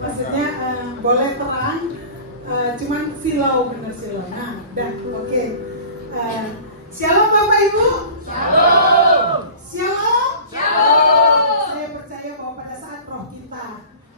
Maksudnya boleh terang, cuman silau, bener silau. Nah, udah, oke. Shalom Bapak Ibu. Shalom. Shalom. Shalom. Saya percaya bahwa pada saat roh kita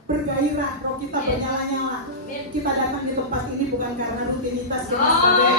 bergairah, roh kita bernyala-nyala, kita datang di tempat ini bukan karena rutinitas kita sebagai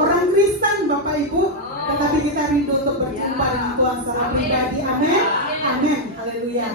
orang Kristen, Bapak Ibu, tetapi kita rindu untuk berjumpa dengan Tuhan secara pribadi. Amin. Amin. Haleluya.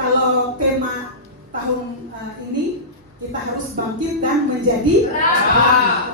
Kalau tema tahun ini kita harus bangkit dan menjadi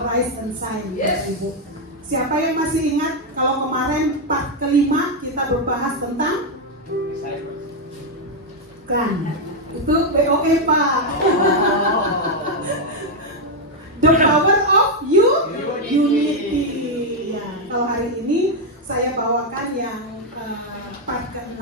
rise and shine, Bapak Ibu. Siapa yang masih ingat kalau kemarin part kelima kita berbahas tentang kan? Itu POE Pak. The power of unity. Ya, kalau hari ini saya bawakan yang part ke-6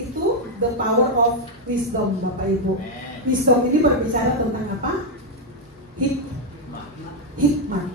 itu the power of wisdom, Bapak Ibu. Wisdom ini berbicara tentang apa? Hikmat.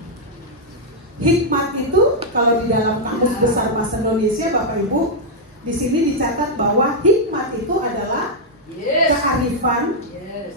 Hikmat itu kalau di dalam Kamus Besar Bahasa Indonesia, Bapak Ibu, di sini dicatat bahwa hikmat itu adalah kearifan,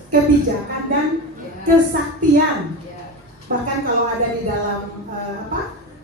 kebijakan dan kesaktian. Bahkan kalau ada di dalam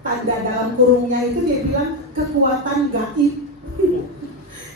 tanda dalam kurungnya itu dia bilang kekuatan gaib.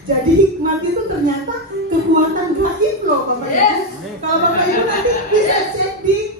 Jadi hikmat itu ternyata kekuatan gaib loh, Bapak Ibu. Kalau Bapak Ibu nanti bisa cek di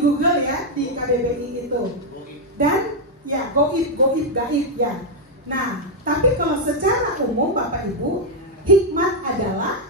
Google ya, di KBBI itu. Dan ya gaib ya. Nah, tapi kalau secara umum Bapak Ibu, hikmat adalah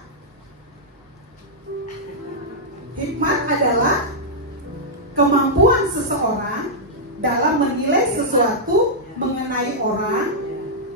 kemampuan seseorang dalam menilai sesuatu mengenai orang,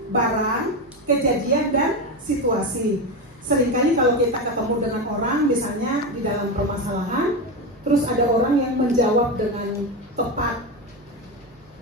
barang, kejadian dan situasi. Seringkali kalau kita ketemu dengan orang, misalnya di dalam permasalahan, terus ada orang yang menjawab dengan tepat,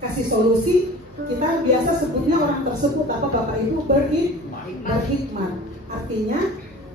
kasih solusi, kita biasa sebutnya orang tersebut apa Bapak Ibu berhikmat. Artinya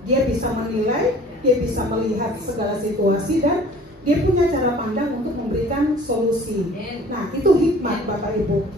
dia bisa menilai, dia bisa melihat segala situasi dan dia punya cara pandang untuk memberikan solusi. Nah, itu hikmat Bapak Ibu.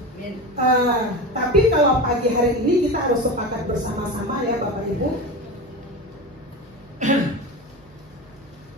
Tapi kalau pagi hari ini kita harus sepakat bersama-sama ya Bapak Ibu.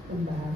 Bentar.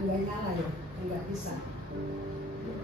Enggak nyala ya, enggak bisa.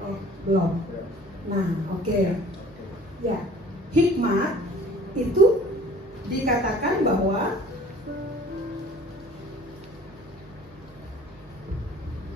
Oh, belum. Nah, oke. Ya, hikmat itu dikatakan bahwa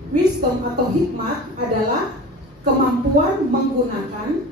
wisdom atau hikmat adalah kemampuan menggunakan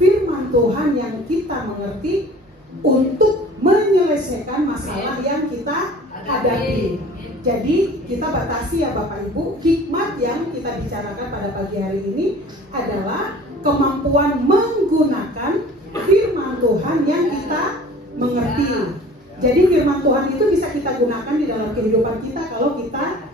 firman Tuhan yang kita mengerti untuk menyelesaikan masalah yang kita hadapi. Jadi kita batasi ya Bapak Ibu, hikmat yang kita bicarakan pada pagi hari ini adalah kemampuan menggunakan firman Tuhan yang kita mengerti. Jadi firman Tuhan itu bisa kita gunakan di dalam kehidupan kita kalau kita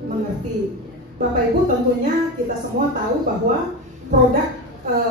mengerti. Bapak Ibu tentunya kita semua tahu bahwa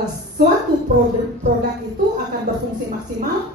suatu produk itu akan berfungsi maksimal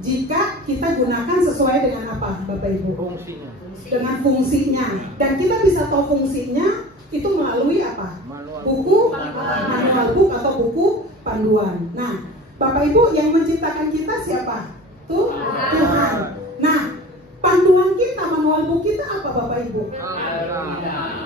jika kita gunakan sesuai dengan apa Bapak Ibu? Dengan fungsinya. Dan kita bisa tahu fungsinya itu melalui apa? Buku manual book atau buku panduan. Nah, Bapak Ibu yang menciptakan kita siapa? Tuhan. Nah, panduan kita, manual book kita apa Bapak Ibu?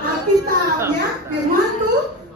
Alkitab ya, firman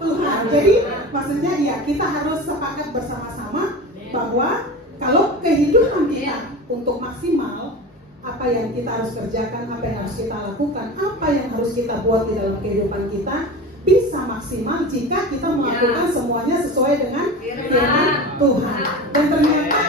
Tuhan. Jadi maksudnya ya kita harus sepakat bersama-sama bahwa kalau kehidupan kita untuk maksimal, apa yang kita harus kerjakan, apa yang harus kita lakukan, apa yang harus kita buat di dalam kehidupan kita bisa maksimal jika kita melakukan semuanya sesuai dengan firman Tuhan. Dan ternyata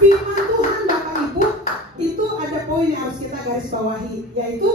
firman Tuhan Bapak Ibu itu ada poin yang harus kita garis bawahi, yaitu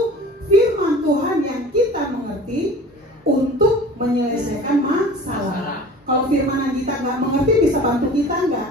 firman Tuhan yang kita mengerti untuk menyelesaikan masalah. Kalau firman yang kita nggak mengerti bisa bantu kita nggak?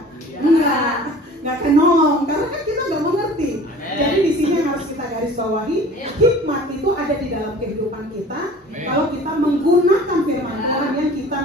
Nggak kenolong, karena kan kita nggak mengerti. Jadi di sini yang harus kita garis bawahi, hikmat itu ada di dalam kehidupan kita kalau kita menggunakan firman Tuhan yang kita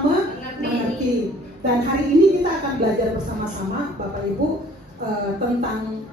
mengerti. Dan hari ini kita akan belajar bersama-sama Bapak Ibu tentang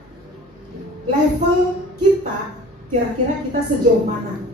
level kita, kira-kira kita sejauh mana,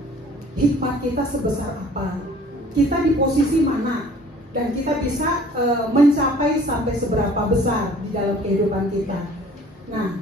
hikmat kita sebesar apa, kita di posisi mana, dan kita bisa mencapai sampai seberapa besar di dalam kehidupan kita. Nah,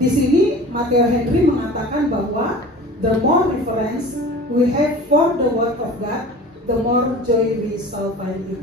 di sini Matteo Henry mengatakan bahwa the more reference we have for the word of God, the more joy we shall find in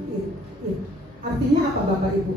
it. Artinya apa Bapak Ibu?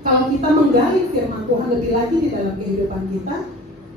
Kalau kita menggali firman Tuhan lebih lagi di dalam kehidupan kita,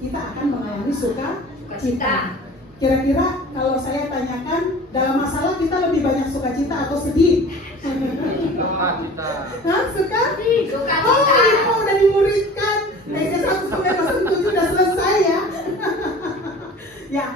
kita akan mengalami sukacita. Kira-kira kalau saya tanyakan, dalam masalah kita lebih banyak sukacita atau sedih? Sukacita. Hah? Sukacita. Oh, ini udah dimuridkan. Efesus 1:7 sudah selesai ya. Ya,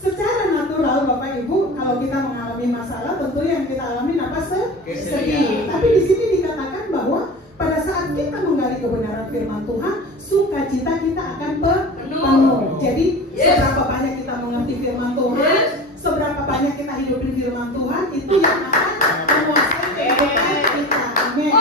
secara natural Bapak Ibu, kalau kita mengalami masalah, tentu yang kita alami apa? Sedih. Tapi di sini dikatakan bahwa pada saat kita menggali kebenaran firman Tuhan, sukacita kita akan penuh. Jadi seberapa banyak kita mengerti firman Tuhan, seberapa banyak kita hidupin firman Tuhan, itu yang akan menguasai kehidupan kita. Amin.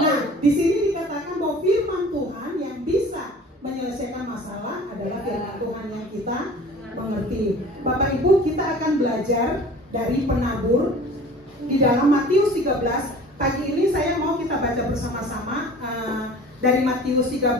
Nah, di sini dikatakan bahwa firman Tuhan yang bisa menyelesaikan masalah adalah firman Tuhan yang kita mengerti. Bapak Ibu, kita akan belajar dari penabur di dalam Matius 13. Pagi ini saya mau kita baca bersama-sama dari Matius 13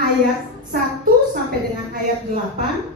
ayat 1 sampai dengan ayat 8,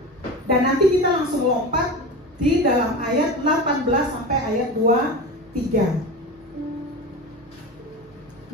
dan nanti kita langsung lompat di dalam ayat 18 sampai ayat 23.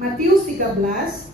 Matius 13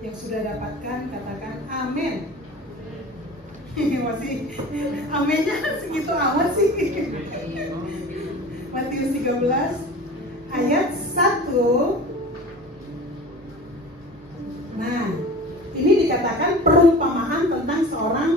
yang sudah dapatkan katakan amin. Masih aminnya segitu amat sih. Matius 13 ayat 1. Nah, ini dikatakan perumpamaan tentang seorang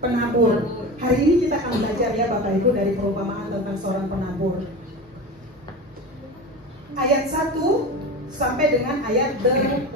penabur. Hari ini kita akan belajar ya Bapak Ibu dari perumpamaan tentang seorang penabur. Ayat 1 sampai dengan ayat 8.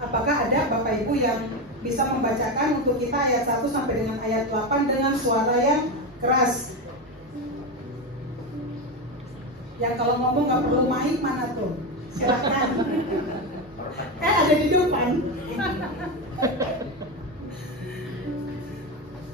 Apakah ada Bapak Ibu yang bisa membacakan untuk kita ayat 1 sampai dengan ayat 8 dengan suara yang keras? Yang kalau ngomong nggak perlu mic mana tuh? Silakan. Ada di depan.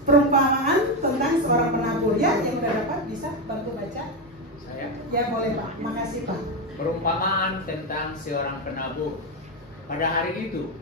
Perumpamaan tentang seorang penabur ya, yang udah dapat bisa bantu baca? Saya. Ya boleh Pak, makasih Pak. Perumpamaan tentang seorang penabur. Pada hari itu,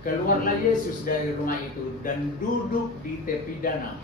keluarlah Yesus dari rumah itu dan duduk di tepi danau.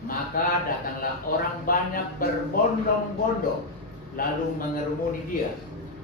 Maka datanglah orang banyak berbondong-bondong, lalu mengerumuni dia,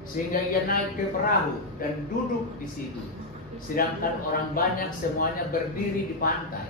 sehingga ia naik ke perahu dan duduk di situ. Sedangkan orang banyak semuanya berdiri di pantai,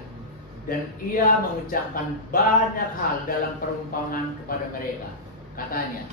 dan ia mengucapkan banyak hal dalam perumpamaan kepada mereka. Katanya,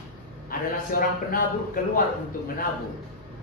adalah seorang penabur keluar untuk menabur.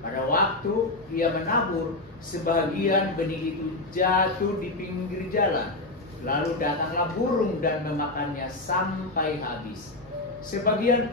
Pada waktu ia menabur, sebagian benih itu jatuh di pinggir jalan. Lalu datanglah burung dan memakannya sampai habis. Sebagian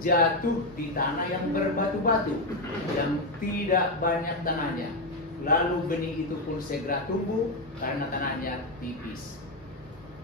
jatuh di tanah yang berbatu-batu, yang tidak banyak tanahnya. Lalu benih itu pun segera tumbuh karena tanahnya tipis.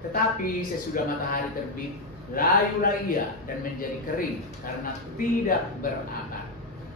Tetapi sesudah matahari terbit, layulah ia dan menjadi kering karena tidak berakar.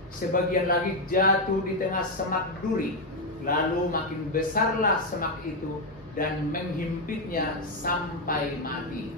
Sebagian lagi jatuh di tengah semak duri, lalu makin besarlah semak itu dan menghimpitnya sampai mati.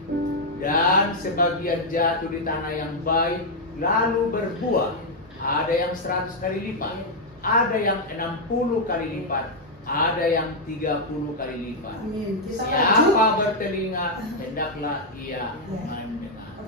Dan sebagian jatuh di tanah yang baik, lalu berbuah. Ada yang 100 kali lipat, ada yang 60 kali lipat, ada yang 30 kali lipat. Amin. Siapa bertelinga, hendaklah ia mendengar.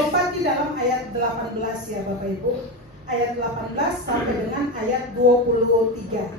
Lompat di dalam ayat 18 ya Bapak Ibu. Ayat 18 sampai dengan ayat 23.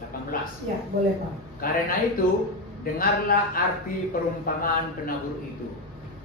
18. Ya, boleh Pak. Karena itu, dengarlah arti perumpamaan penabur itu.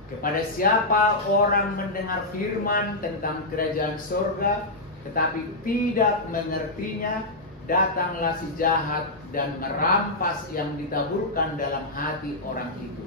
Kepada siapa orang mendengar firman tentang kerajaan surga, tetapi tidak mengertinya, datanglah si jahat dan merampas yang ditaburkan dalam hati orang itu.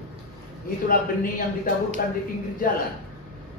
Itulah benih yang ditaburkan di pinggir jalan.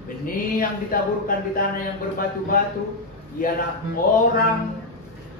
Benih yang ditaburkan di tanah yang berbatu-batu ialah orang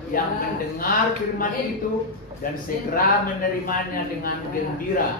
yang mendengar firman itu dan segera menerimanya dengan gembira.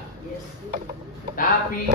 Tetapi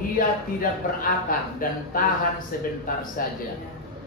ia tidak berakar dan tahan sebentar saja.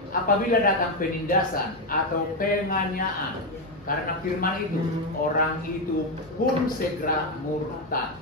Apabila datang penindasan atau penganiayaan karena firman itu, orang itu pun segera murtad.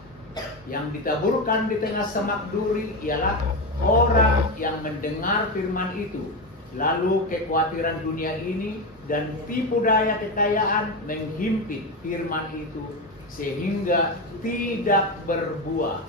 Yang ditaburkan di tengah semak duri ialah orang yang mendengar firman itu. Lalu kekhawatiran dunia ini dan tipu daya kekayaan menghimpit firman itu sehingga tidak berbuah.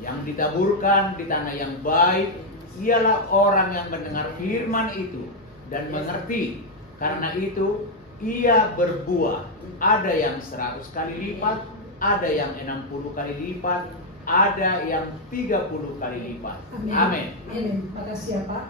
Yang ditaburkan di tanah yang baik ialah orang yang mendengar firman itu dan mengerti. Karena itu ia berbuah. Ada yang 100 kali lipat, ada yang 60 kali lipat, ada yang 30 kali lipat. Amin. Amin. Makasih ya Pak.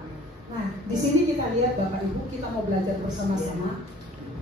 Nah, di sini kita lihat Bapak Ibu, kita mau belajar bersama-sama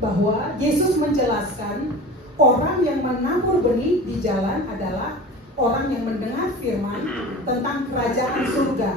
bahwa Yesus menjelaskan orang yang menabur benih di jalan adalah orang yang mendengar firman tentang kerajaan surga,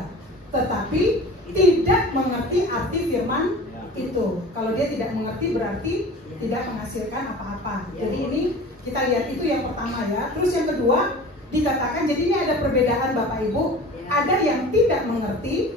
tetapi tidak mengerti arti firman itu. Kalau dia tidak mengerti berarti tidak menghasilkan apa-apa. Jadi ini kita lihat itu yang pertama ya. Terus yang kedua dikatakan, jadi ini ada perbedaan Bapak Ibu. Ada yang tidak mengerti.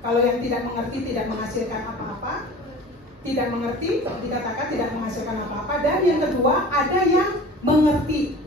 Kalau yang tidak mengerti tidak menghasilkan apa-apa. Tidak mengerti dikatakan tidak menghasilkan apa-apa. Dan yang kedua ada yang mengerti.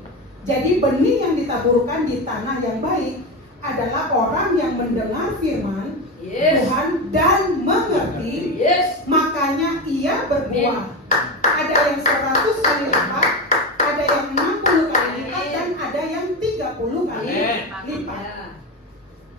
Jadi benih yang ditaburkan di tanah yang baik adalah orang yang mendengar firman Tuhan dan mengerti, makanya ia berbuah. Ada yang 100 kali lipat, ada yang 60 kali lipat, dan ada yang 30 kali lipat.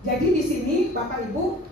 Jadi di sini Bapak Ibu,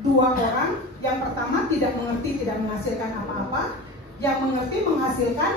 dua orang, yang pertama tidak mengerti, tidak menghasilkan apa-apa, yang mengerti menghasilkan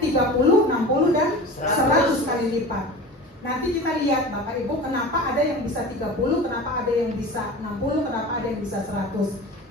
30, 60, dan 100 kali lipat. Nanti kita lihat Bapak Ibu, kenapa ada yang bisa 30, kenapa ada yang bisa 60, kenapa ada yang bisa 100.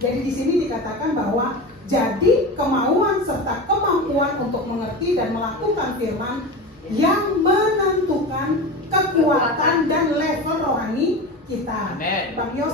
Jadi di sini dikatakan bahwa jadi kemauan serta kemampuan untuk mengerti dan melakukan firman yang menentukan kekuatan dan level rohani kita. Amen. Bang Yos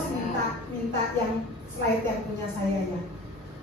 minta yang slide yang punya saya ya.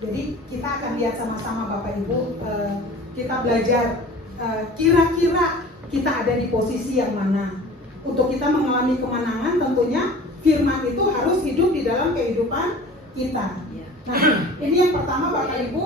Jadi kita akan lihat sama-sama Bapak Ibu, kita belajar kira-kira kita ada di posisi yang mana. Untuk kita mengalami kemenangan tentunya firman itu harus hidup di dalam kehidupan kita. Nah, ini yang pertama Bapak Ibu.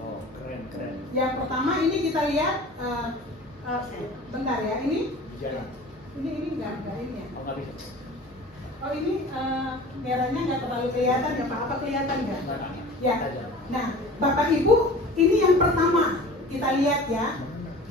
Oh, keren. Yang pertama ini kita lihat, bentar ya, ini enggak ini ya. Oh, nggak bisa. Oh ini merahnya nggak terlalu kelihatan ya Pak? Apa kelihatan nggak? Ya. Nah, Bapak Ibu, ini yang pertama kita lihat ya.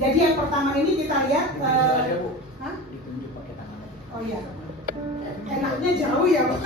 Jadi yang pertama ini kita lihat. Ditunjuk pakai tangan. Oh iya. Enaknya jauh ya Pak.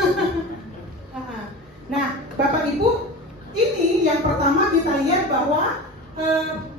Nah, Bapak Ibu, ini yang pertama kita lihat bahwa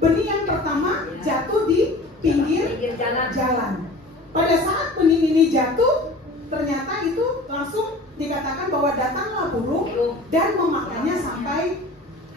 benih yang pertama jatuh di pinggir jalan. Pada saat benih ini jatuh, ternyata itu langsung dikatakan bahwa datanglah burung dan memakannya sampai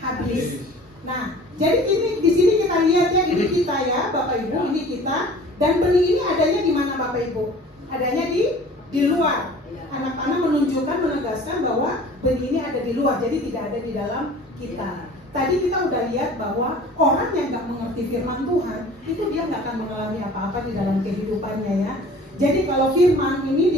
habis. Nah, jadi ini di sini kita lihat ya, ini kita ya Bapak Ibu, ini kita. Dan benih ini adanya di mana Bapak Ibu? Adanya di luar. Anak panah menunjukkan, menegaskan bahwa benih ini ada di luar, jadi tidak ada di dalam kita. Tadi kita udah lihat bahwa orang yang nggak mengerti firman Tuhan, itu dia nggak akan mengalami apa-apa di dalam kehidupannya ya. Jadi kalau firman ini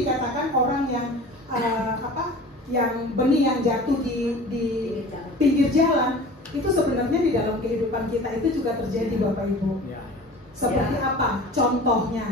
dikatakan orang yang yang benih yang jatuh di pinggir jalan, itu sebenarnya di dalam kehidupan kita itu juga terjadi Bapak Ibu. Seperti apa? Contohnya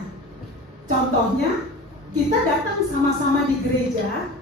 kita datang sama-sama di gereja,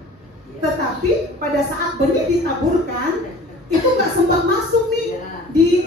tetapi pada saat benih ditaburkan itu nggak sempat masuk nih di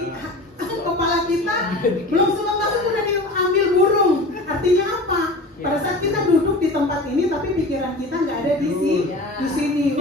kepala kita, belum sempat masuk udah diambil burung. Artinya apa? Pada saat kita duduk di tempat ini, tapi pikiran kita nggak ada di sini.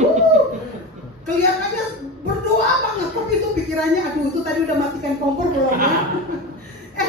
Kelihatannya berdoa banget, tapi itu pikirannya, aduh itu tadi udah matikan kompor belum ya?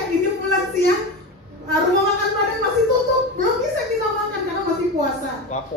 Ini pulang siang, rumah makan Padang masih tutup, belum bisa kita makan karena masih puasa. Lapo.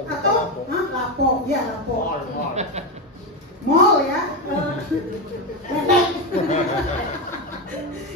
Mall ya.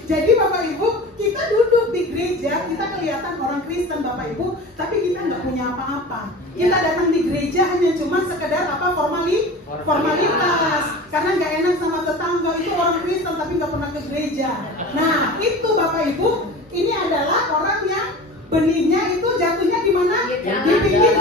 Jadi Bapak Ibu, kita duduk di gereja, kita kelihatan orang Kristen Bapak Ibu, tapi kita nggak punya apa-apa. Kita datang di gereja hanya cuma sekedar formalitas, karena nggak enak sama tetangga, itu orang Kristen tapi nggak pernah ke gereja. Nah itu Bapak Ibu, ini adalah orang yang benihnya itu jatuhnya di mana? Di pinggir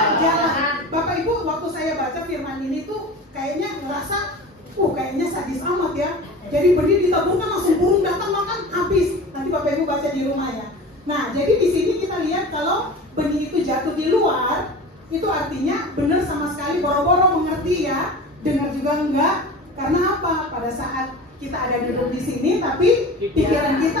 jalan. Bapak Ibu, waktu saya baca firman ini tuh kayaknya ngerasa, kayaknya sadis amat ya. Jadi benih ditaburkan langsung burung datang makan habis. Nanti Bapak Ibu baca di rumah ya. Nah, jadi di sini kita lihat kalau benih itu jatuh di luar, itu artinya benar sama sekali boro-boro mengerti ya, dengar juga enggak. Karena apa? Pada saat kita ada duduk di sini, tapi pikiran kita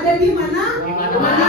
ada di mana? Di mana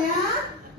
ya.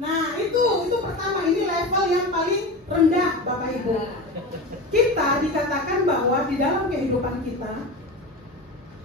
Nah itu pertama, ini level yang paling rendah Bapak Ibu. Kita dikatakan bahwa di dalam kehidupan kita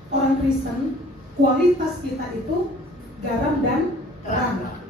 orang Kristen, kualitas kita itu garam dan terang.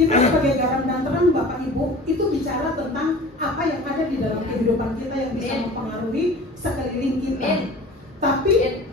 Kita sebagai garam dan terang Bapak Ibu, itu bicara tentang apa yang ada di dalam kehidupan kita yang bisa mempengaruhi sekeliling kita. Tapi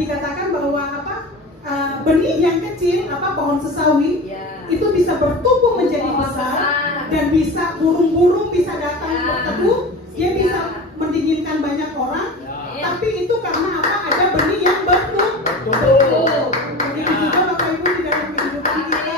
dikatakan bahwa benih yang kecil, pohon sesawi, itu bisa bertumbuh menjadi besar dan bisa burung-burung bisa datang berteduh, dia bisa mendinginkan banyak orang. Tapi itu karena apa? Ada benih yang bertumbuh. Begitu juga Bapak Ibu di dalam kehidupan kita,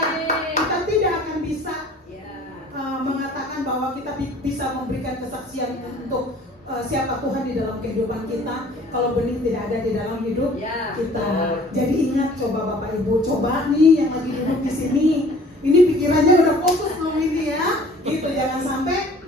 kita tidak akan bisa mengatakan bahwa kita bisa memberikan kesaksian untuk siapa Tuhan di dalam kehidupan kita kalau benih tidak ada di dalam hidup kita. Jadi ingat, coba Bapak Ibu, coba nih yang lagi duduk di sini, ini pikirannya udah fokus sama ini ya, gitu. Jangan sampai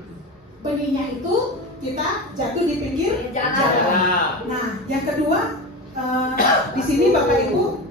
benihnya itu kita jatuh di pinggir jalan. Nah, yang kedua di sini Bapak Ibu,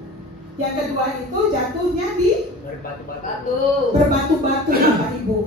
yang kedua itu jatuhnya di berbatu-batu Bapak Ibu.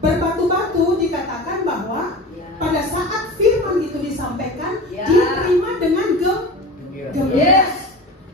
Berbatu-batu dikatakan bahwa pada saat firman itu disampaikan, dia terima dengan gembira.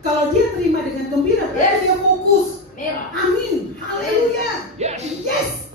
Kalau dia terima dengan gembira, berarti dia fokus. Amin, haleluya, yes,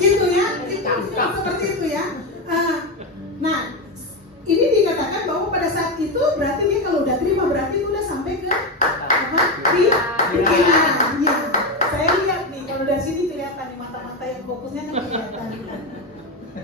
gitu ya. Seperti itu ya. Nah, ini dikatakan bahwa pada saat itu berarti dia kalau udah terima berarti udah sampai ke pikiran. Ya, saya lihat nih kalau dari sini kelihatan nih mata-mata yang fokusnya kan kelihatan.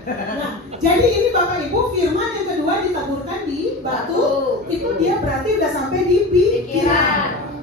Nah, jadi ini Bapak Ibu, firman yang kedua ditaburkan di batu, itu dia berarti udah sampai di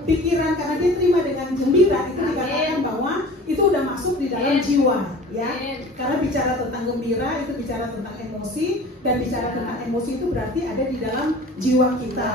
pikiran karena dia terima dengan gembira. Itu dikatakan bahwa itu udah masuk di dalam jiwa ya. Karena bicara tentang gembira itu bicara tentang emosi, dan bicara tentang emosi itu berarti ada di dalam jiwa kita.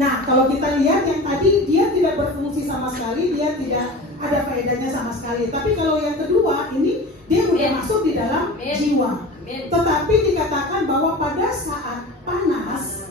Nah, kalau kita lihat yang tadi dia tidak berfungsi sama sekali, dia tidak ada faedahnya sama sekali. Tapi kalau yang kedua ini dia udah masuk di dalam jiwa. Tetapi dikatakan bahwa pada saat panas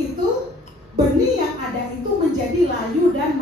itu benih yang ada itu menjadi layu dan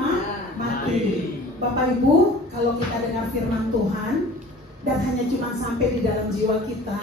mati. Bapak Ibu, kalau kita dengar firman Tuhan dan hanya cuma sampai di dalam jiwa kita,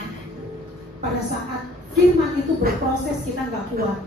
pada saat firman itu berproses kita nggak kuat.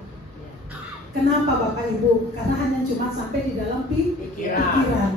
Kenapa Bapak Ibu? Karena hanya cuma sampai di dalam pikiran.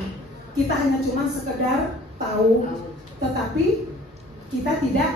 Kita hanya cuma sekedar tahu, tetapi kita tidak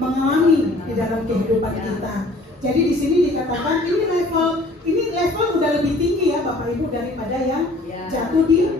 mengalami di dalam kehidupan kita. Jadi di sini dikatakan ini level udah lebih tinggi ya Bapak Ibu daripada yang jatuh di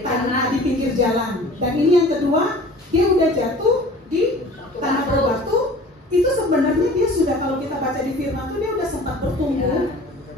tanah di pinggir jalan. Dan ini yang kedua, dia udah jatuh di tanah berbatu. Itu sebenarnya dia sudah, kalau kita baca di firman itu dia udah sempat bertumbuh.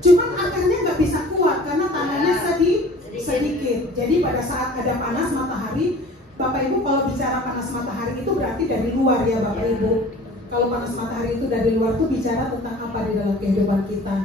Cuman akarnya nggak bisa kuat karena tanahnya sedikit. Jadi pada saat ada panas matahari, Bapak Ibu kalau bicara panas matahari itu berarti dari luar ya Bapak Ibu. Kalau panas matahari itu dari luar itu bicara tentang apa di dalam kehidupan kita?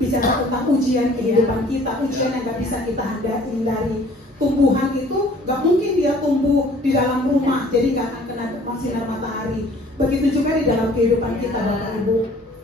Bicara tentang ujian kehidupan kita, ujian yang nggak bisa kita hindari. Tumbuhan itu nggak mungkin dia tumbuh di dalam rumah, jadi nggak akan kena sinar matahari. Begitu juga di dalam kehidupan kita Bapak Ibu.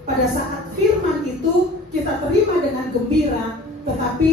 Pada saat firman itu kita terima dengan gembira, tetapi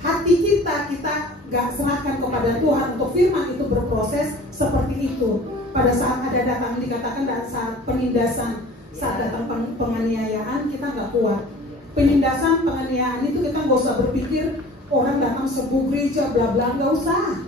hati kita nggak serahkan kepada Tuhan untuk firman itu berproses seperti itu. Pada saat ada datang, dikatakan saat penindasan, saat datang penganiayaan, kita nggak kuat. Penindasan, penganiayaan itu kita nggak usah berpikir orang datang sebuah gereja bla bla, nggak usah.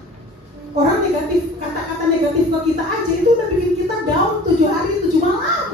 Orang negatif, kata-kata negatif ke kita aja itu udah bikin kita down 7 hari 7 malam.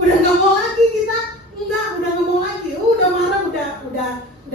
Udah nggak mau lagi kita, udah nggak mau lagi, udah marah, udah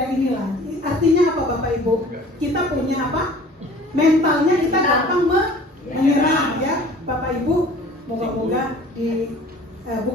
inilah. Artinya apa Bapak Ibu? Kita punya apa? Mentalnya kita gampang menyerah ya Bapak Ibu. Moga-moga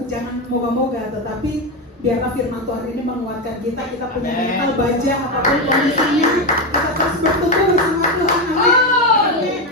jangan moga-moga, tetapi biarlah firman Tuhan ini menguatkan kita. Kita punya mental baja apapun kondisinya, kita terus bertumbuh bersama Tuhan. Amin.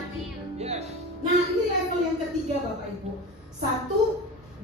Nah ini level yang ketiga Bapak Ibu. 1,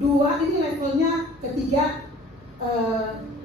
2 ini levelnya ketiga.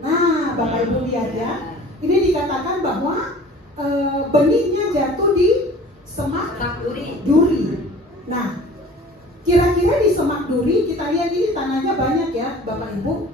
Nah Bapak Ibu lihat ya, ini dikatakan bahwa benihnya jatuh di semak duri. Nah, kira-kira di semak duri kita lihat ini tanahnya banyak ya Bapak Ibu.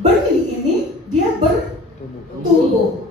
Benih ini dia bertumbuh,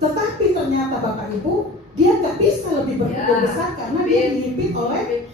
tetapi ternyata Bapak Ibu dia nggak bisa lebih bertumbuh besar karena dia dihimpit oleh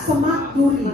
semak duri.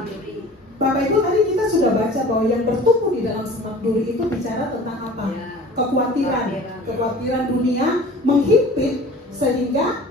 Bapak Ibu tadi kita sudah baca bahwa yang bertumbuh di dalam semak duri itu bicara tentang apa? Kekhawatiran dunia menghimpit sehingga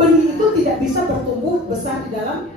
benih itu tidak bisa bertumbuh besar di dalam,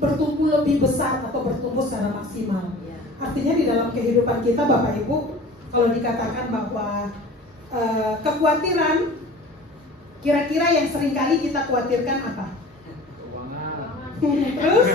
bertumbuh lebih besar atau bertumbuh secara maksimal. Artinya di dalam kehidupan kita Bapak Ibu, kalau dikatakan bahwa kekhawatiran, kira-kira yang seringkali kita khawatirkan apa? Terus?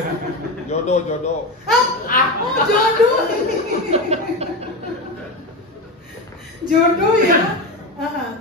Jodoh. Jodoh. Jodoh ya.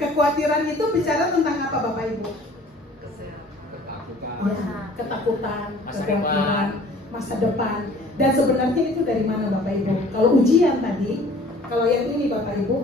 Kekhawatiran itu bicara tentang apa Bapak Ibu? Ketakutan, kekhawatiran, masa depan. Dan sebenarnya itu dari mana Bapak Ibu? Kalau ujian tadi, kalau yang ini Bapak Ibu,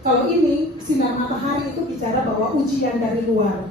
kalau ini sinar matahari itu bicara bahwa ujian dari luar.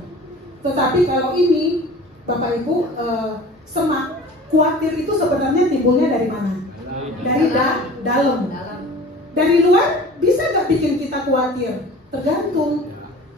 Tetapi kalau ini Bapak Ibu, semak, khawatir itu sebenarnya timbulnya dari mana? Dari dalam. Dari luar bisa nggak bikin kita khawatir? Tergantung.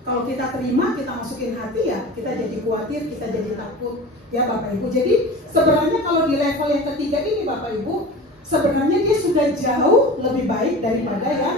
Kalau kita terima, kita masukin hati ya, kita jadi khawatir, kita jadi takut ya Bapak Ibu. Jadi sebenarnya kalau di level yang ketiga ini Bapak Ibu, sebenarnya dia sudah jauh lebih baik daripada yang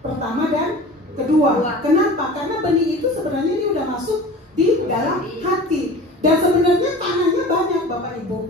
pertama dan kedua. Kenapa? Karena benih itu sebenarnya ini udah masuk di dalam hati. Dan sebenarnya tanahnya banyak Bapak Ibu.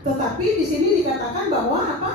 Tetapi di sini dikatakan bahwa apa?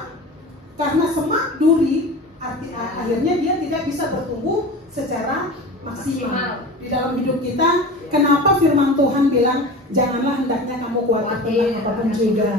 Karena semak duri, akhirnya dia tidak bisa bertumbuh secara maksimal di dalam hidup kita. Kenapa firman Tuhan bilang janganlah hendaknya kamu khawatir tentang apapun juga,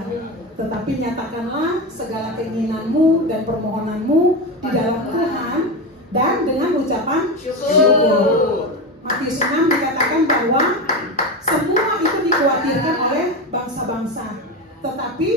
tetapi nyatakanlah segala keinginanmu dan permohonanmu di dalam Tuhan dan dengan ucapan syukur. Matius 6 dikatakan bahwa semua itu dikhawatirkan oleh bangsa-bangsa, tetapi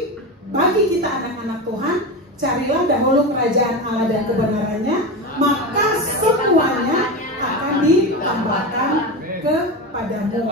bagi kita anak-anak Tuhan, carilah dahulu kerajaan Allah dan kebenarannya, maka semuanya akan ditambahkan kepadamu.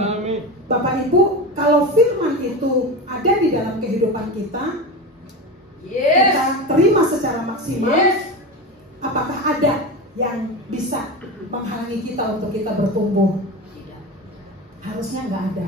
Bapak Ibu, kalau firman itu ada di dalam kehidupan kita, kita terima secara maksimal, apakah ada yang bisa menghalangi kita untuk kita bertumbuh? Harusnya nggak ada.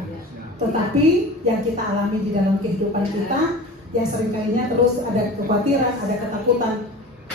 Tetapi yang kita alami di dalam kehidupan kita, yang seringkalinya terus ada kekhawatiran, ada ketakutan.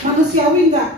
Manusiawi nggak?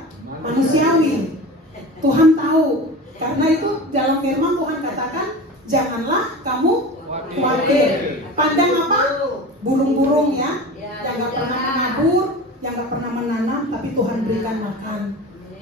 Manusiawi. Tuhan tahu. Karena itu dalam firman Tuhan katakan, janganlah kamu khawatir. Pandang apa? Burung-burung ya, yang nggak pernah menabur, yang nggak pernah menanam, tapi Tuhan berikan makan.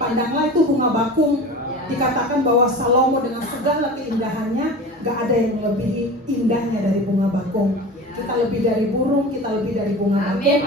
Pandanglah itu bunga bakung. Dikatakan bahwa Salomo dengan segala keindahannya, gak ada yang lebih indahnya dari bunga bakung. Kita lebih dari burung, kita lebih dari bunga bakung.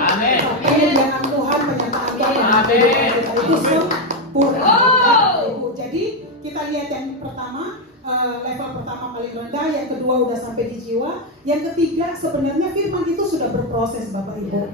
Penyediaan Tuhan, penyataan Tuhan kita itu sempurna. Jadi kita lihat yang pertama, level pertama paling rendah, yang kedua udah sampai di jiwa, yang ketiga sebenarnya firman itu sudah berproses Bapak Ibu.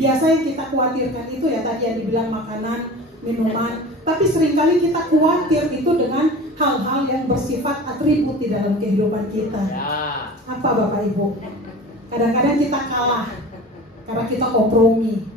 Biasa yang kita khawatirkan itu ya tadi yang dibilang makanan, minuman, tapi seringkali kita khawatir itu dengan hal-hal yang bersifat atribut di dalam kehidupan kita. Apa Bapak Ibu? Kadang-kadang kita kalah karena kita kompromi.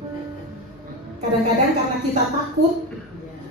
Kadang-kadang karena kita takut.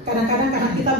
Kadang-kadang karena kita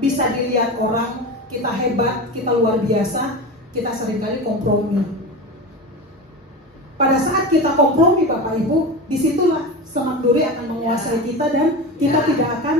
bisa dilihat orang, kita hebat, kita luar biasa, kita seringkali kompromi. Pada saat kita kompromi Bapak Ibu, disitulah semak duri akan menguasai kita dan kita tidak akan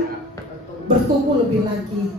bertumbuh lebih lagi.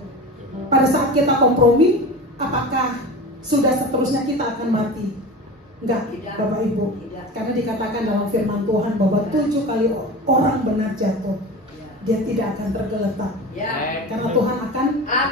Pada saat kita kompromi, apakah sudah seterusnya kita akan mati? Enggak, Bapak Ibu. Karena dikatakan dalam firman Tuhan bahwa 7 kali orang benar jatuh, dia tidak akan tergeletak. Karena Tuhan akan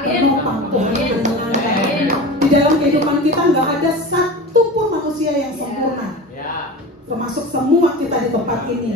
menopang, Tuhan akan mengangkat. Di dalam kehidupan kita enggak ada satupun manusia yang sempurna. Termasuk semua kita di tempat ini.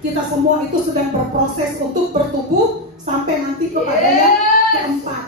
Kita semua itu sedang berproses untuk bertumbuh sampai nanti kepada yang keempat.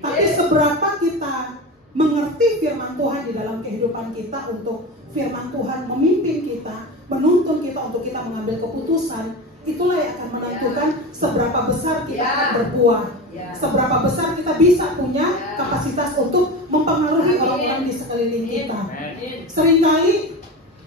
Tapi seberapa kita mengerti firman Tuhan di dalam kehidupan kita, untuk firman Tuhan memimpin kita, menuntun kita untuk kita mengambil keputusan, itulah yang akan menentukan seberapa besar kita akan berbuah, seberapa besar kita bisa punya kapasitas untuk mempengaruhi orang-orang di sekeliling kita. Seringkali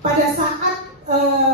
pada saat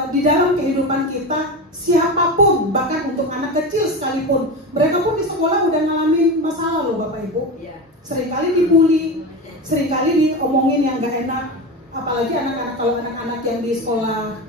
di dalam kehidupan kita, siapapun, bahkan untuk anak kecil sekalipun, mereka pun di sekolah udah ngalamin masalah loh Bapak Ibu. Seringkali dibully, seringkali diomongin yang gak enak. Apalagi anak-anak, kalau anak-anak yang di sekolah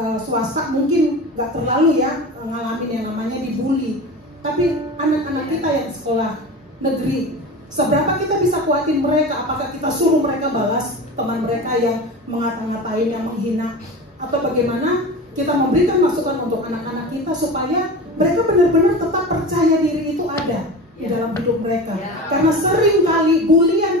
swasta mungkin gak terlalu ya ngalamin yang namanya dibully. Tapi anak-anak kita yang sekolah negeri, seberapa kita bisa kuatin mereka? Apakah kita suruh mereka balas teman mereka yang mengata-ngatain, yang menghina? Atau bagaimana kita memberikan masukan untuk anak-anak kita supaya mereka benar-benar tetap percaya diri itu ada di dalam hidup mereka? Karena sering kali bulian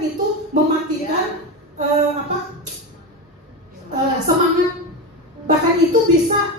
itu mematikan semangat, bahkan itu bisa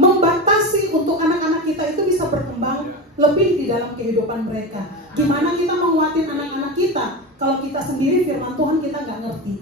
membatasi untuk anak-anak kita itu bisa berkembang lebih di dalam kehidupan mereka. Gimana kita menguatin anak-anak kita kalau kita sendiri firman Tuhan kita nggak ngerti?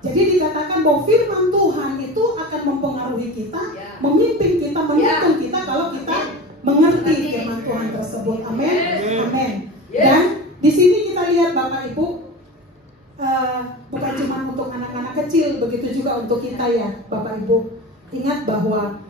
Jadi dikatakan bahwa firman Tuhan itu akan mempengaruhi kita, memimpin kita, menuntun kita kalau kita mengerti firman Tuhan tersebut. Amin, amin. Dan di sini kita lihat Bapak Ibu, bukan cuma untuk anak-anak kecil, begitu juga untuk kita ya Bapak Ibu. Ingat bahwa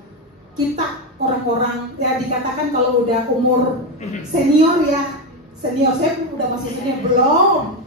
kita orang-orang ya dikatakan kalau udah umur senior ya, senior, saya udah masih senior belum.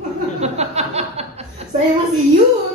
Saya masih youth.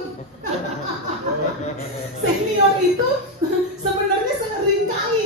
Senior itu sebenarnya sering kali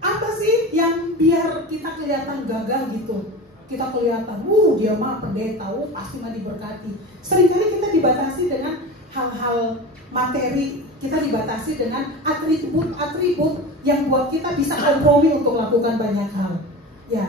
apa sih yang biar kita kelihatan gagah gitu, kita kelihatan, dia mah pendeta, pasti mah diberkati. Seringkali kita dibatasi dengan hal-hal materi, kita dibatasi dengan atribut-atribut yang buat kita bisa kompromi untuk melakukan banyak hal. Ya,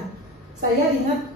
saya ingat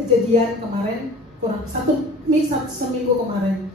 kejadian kemarin kurang seminggu kemarin.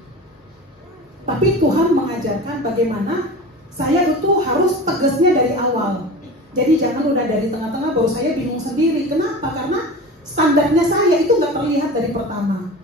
Tapi Tuhan mengajarkan bagaimana saya itu harus tegasnya dari awal. Jadi jangan udah dari tengah-tengah baru saya bingung sendiri. Kenapa? Karena standarnya saya itu nggak terlihat dari pertama.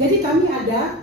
Jadi kami ada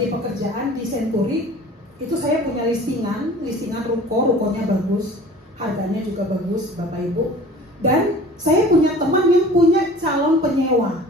di pekerjaan di Century, itu saya punya listingan rukonya bagus, harganya juga bagus Bapak Ibu. Dan saya punya teman yang punya calon penyewa.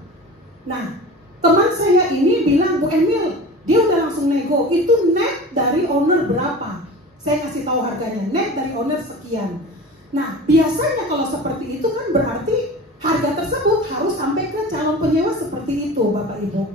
Nah, teman saya ini bilang, Bu Emil, dia udah langsung nego, itu net dari owner berapa? Saya kasih tahu harganya, net dari owner sekian. Nah, biasanya kalau seperti itu kan berarti harga tersebut harus sampai ke calon penyewa seperti itu Bapak Ibu.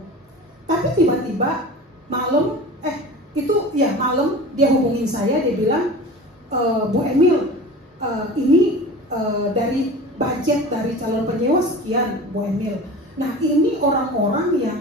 Tapi tiba-tiba malam dia hubungin saya, dia bilang, Bu Emil, ini dari budget dari calon penyewa sekian Bu Emil. Nah, ini orang-orang yang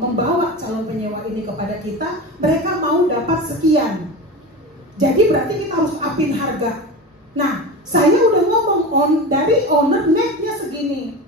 membawa calon penyewa ini kepada kita, mereka mau dapat sekian. Jadi berarti kita harus upin harga. Nah, saya udah ngomong dari owner netnya segini.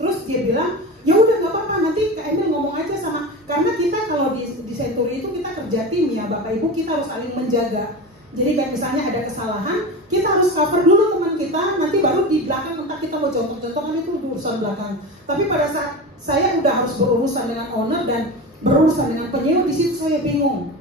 Terus dia bilang, ya udah nggak apa-apa, nanti Kak Emil ngomong aja sama. Karena kita kalau di Century itu kita kerja tim ya Bapak Ibu, kita harus saling menjaga. Jadi kayak misalnya ada kesalahan, kita harus cover dulu teman kita, nanti baru di belakang entah kita mau contoh-contohkan itu urusan belakang. Tapi pada saat saya udah harus berurusan dengan owner dan berurusan dengan penyewa, di situ saya bingung.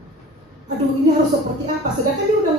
Aduh, ini harus seperti apa? Sedangkan dia udah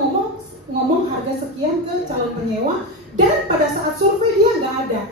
ngomong harga sekian ke calon penyewa, dan pada saat survei dia nggak ada.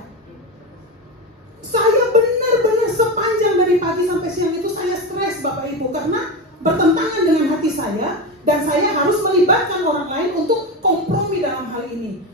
Saya benar-benar sepanjang dari pagi sampai siang itu saya stres Bapak Ibu, karena bertentangan dengan hati saya. Dan saya harus melibatkan orang lain untuk kompromi dalam hal ini.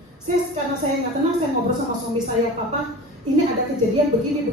Karena saya nggak tenang, saya ngobrol sama suami saya, Papa, ini ada kejadian begini,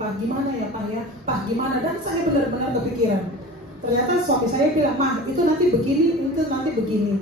Pak, gimana ya Pak ya? Pak, gimana? Dan saya benar-benar kepikiran. Ternyata suami saya bilang, Mah, itu nanti begini, itu nanti begini.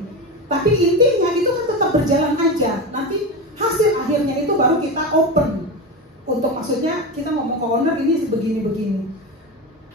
Tapi intinya itu kan tetap berjalan aja. Nanti hasil akhirnya itu baru kita open. Untuk maksudnya kita ngomong ke owner ini begini-begini.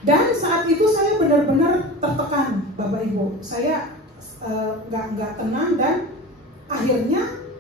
Dan saat itu saya benar-benar tertekan Bapak Ibu. Saya nggak tenang, dan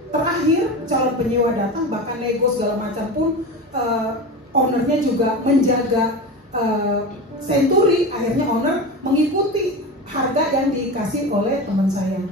terakhir calon penyewa datang, bahkan nego segala macam pun ownernya juga menjaga Century. Akhirnya owner mengikuti harga yang dikasih oleh teman saya.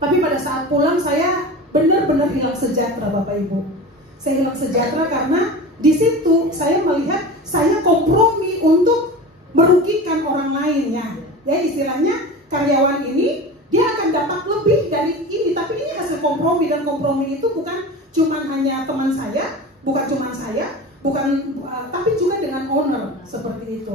Tapi pada saat pulang saya benar-benar hilang sejahtera Bapak Ibu. Saya hilang sejahtera karena di situ saya melihat saya kompromi untuk merugikan orang lainnya. Ya, istilahnya karyawan ini dia akan dapat lebih dari ini, tapi ini hasil kompromi, dan kompromi itu bukan cuma hanya teman saya, bukan cuma saya, Tapi juga dengan owner seperti itu.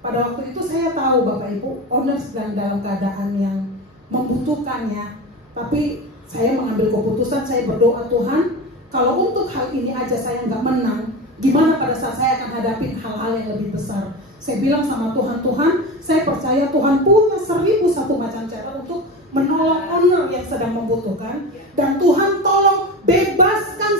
Pada waktu itu saya tahu Bapak Ibu, owner sedang dalam keadaan yang membutuhkan ya. Tapi saya mengambil keputusan, saya berdoa, Tuhan, kalau untuk hal ini aja saya nggak menang, gimana pada saat saya akan hadapi hal-hal yang lebih besar? Saya bilang sama Tuhan, Tuhan, saya percaya Tuhan punya 1001 macam cara untuk menolong owner yang sedang membutuhkan. Dan Tuhan tolong bebaskan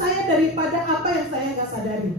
saya daripada apa yang saya nggak sadari.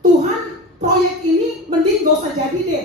Tuhan, proyek ini mending gak usah jadi deh.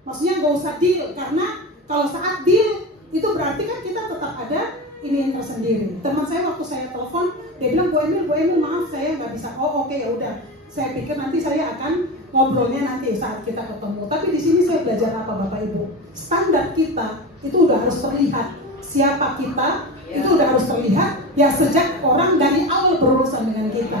Maksudnya gak usah deal, karena kalau saat deal itu berarti kan kita tetap ada ini yang tersendiri. Teman saya waktu saya telepon, dia bilang, Bu Emil maaf saya nggak bisa. Oh oke, ya udah. Saya pikir nanti saya akan ngobrolnya nanti saat kita ketemu. Tapi di sini saya belajar apa Bapak Ibu? Standar kita itu udah harus terlihat. Siapa kita itu udah harus terlihat. Ya sejak orang dari awal berurusan dengan kita.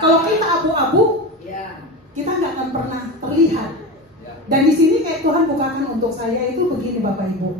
Kalau kita abu-abu, kita nggak akan pernah terlihat. Dan di sini kayak Tuhan bukakan untuk saya itu begini Bapak Ibu.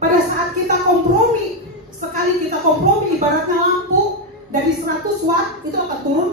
Pada saat kita kompromi, sekali kita kompromi ibaratnya lampu dari 100 watt itu akan turun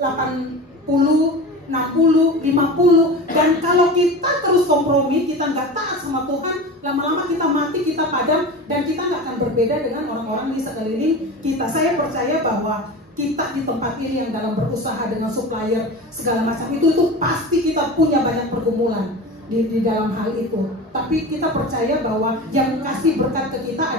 80, 60, 50. Dan kalau kita terus kompromi, kita nggak taat sama Tuhan, lama-lama kita mati, kita padam, dan kita nggak akan berbeda dengan orang-orang di sekeliling kita. Saya percaya bahwa kita di tempat ini yang dalam berusaha dengan supplier segala macam itu pasti kita punya banyak pergumulan di dalam hal itu. Tapi kita percaya bahwa yang kasih berkat ke kita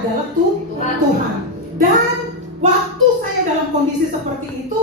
adalah Tuhan. Dan waktu saya dalam kondisi seperti itu,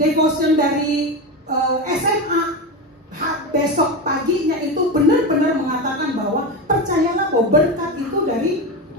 devotion dari SMA besok paginya itu benar-benar mengatakan bahwa percayalah bahwa berkat itu dari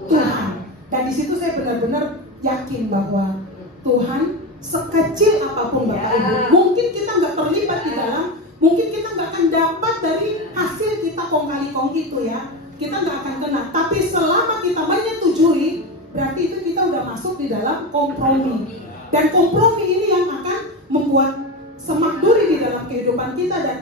Tuhan. Dan di situ saya benar-benar yakin bahwa Tuhan sekecil apapun Bapak Ibu, mungkin kita nggak terlibat di dalam, mungkin kita nggak akan dapat dari hasil kita kong kali kong itu ya, kita nggak akan kena. Tapi selama kita menyetujui, berarti itu kita udah masuk di dalam kompromi. Dan kompromi ini yang akan membuat semak duri di dalam kehidupan kita, dan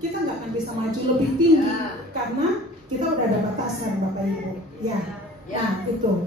kita nggak akan bisa maju lebih tinggi karena kita udah ada batasan Bapak Ibu. Ya, nah itu.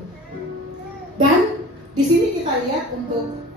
Dan di sini kita lihat untuk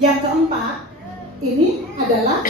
yang keempat ini adalah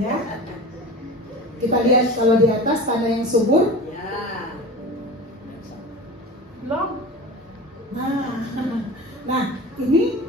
ya, kita lihat kalau di atas tanda yang subur. Belum. Nah ini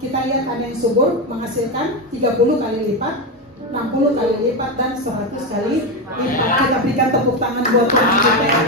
kita lihat tanda yang subur menghasilkan 30 kali lipat, 60 kali lipat, dan 100 kali lipat. Kita berikan tepuk tangan buat Tuhan kita.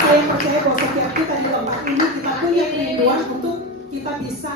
Saya percaya bahwa setiap kita di tempat ini kita punya kerinduan untuk kita bisa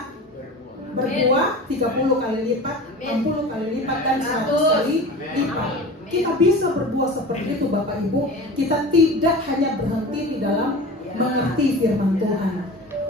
berbuah 30 kali lipat, 60 kali lipat, dan 100 kali lipat. Kita bisa berbuah seperti itu Bapak Ibu. Kita tidak hanya berhenti di dalam mengerti firman Tuhan,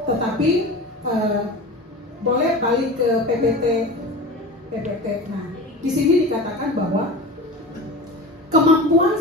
tetapi boleh balik ke PPT. Nah, di sini dikatakan bahwa kemampuan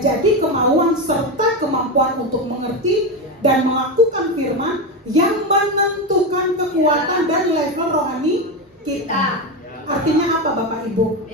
jadi kemauan serta kemampuan untuk mengerti dan melakukan firman yang menentukan kekuatan dan level rohani kita. Artinya apa Bapak Ibu?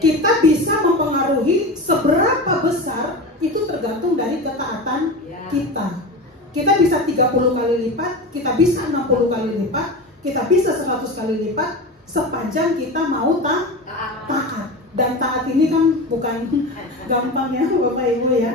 Kita bisa mempengaruhi seberapa besar itu tergantung dari ketaatan kita. Kita bisa 30 kali lipat, kita bisa 60 kali lipat, kita bisa 100 kali lipat, sepanjang kita mau taat. Dan taat ini kan bukan gampang ya Bapak Ibu ya.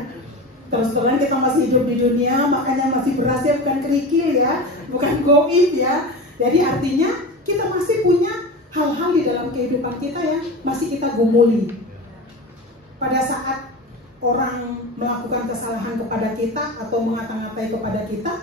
Terus terang kita masih hidup di dunia, makanya masih berhasil, bukan kerikil ya, bukan goib ya. Jadi artinya kita masih punya hal-hal di dalam kehidupan kita yang masih kita gumuli. Pada saat orang melakukan kesalahan kepada kita atau mengata-ngatai kepada kita,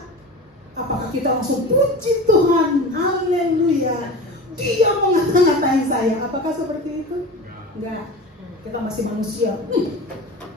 apakah kita langsung puji Tuhan, haleluya, dia mengata-ngatai saya? Apakah seperti itu? Enggak. Kita masih manusia.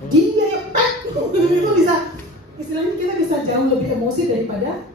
Dia yang itu bisa, istilahnya kita bisa jauh lebih emosi daripada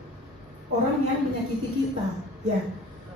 orang yang menyakiti kita. Ya.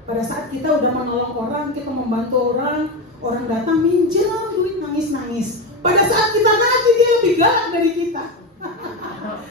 Pada saat kita udah menolong orang, kita membantu orang datang minjem duit, nangis-nangis. Pada saat kita nagih, dia lebih galak dari kita.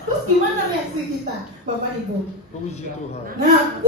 Terus gimana reaksi kita, Bapak Ibu? Puji Tuhan. Nah,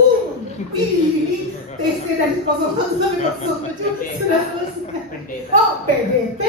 ini TC dari 01 sampai 07 sudah selesai. Oh, PDP,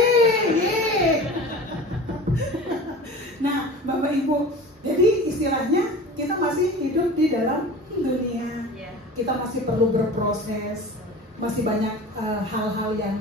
ye. Nah, Bapak Ibu, jadi istilahnya kita masih hidup di dalam dunia. kita masih perlu berproses, masih banyak hal-hal yang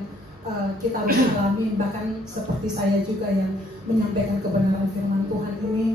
kita harus alami. Bahkan seperti saya juga yang menyampaikan kebenaran firman Tuhan ini,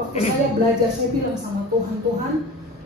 waktu saya belajar, saya bilang sama Tuhan, Tuhan,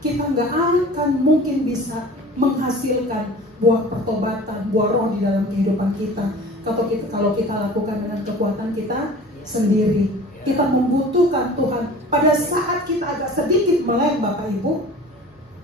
kita nggak akan mungkin bisa menghasilkan buah pertobatan, buah roh di dalam kehidupan kita kalau kita lakukan dengan kekuatan kita sendiri. Kita membutuhkan Tuhan. Pada saat kita agak sedikit meleng, Bapak Ibu,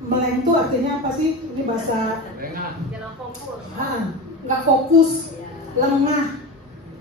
meleng itu artinya apa sih? Ini bahasa nggak fokus, lengah.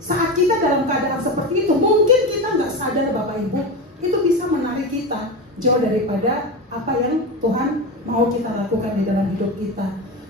Saat kita dalam keadaan seperti itu, mungkin kita nggak sadar, Bapak Ibu, itu bisa menarik kita jauh daripada apa yang Tuhan mau kita lakukan di dalam hidup kita.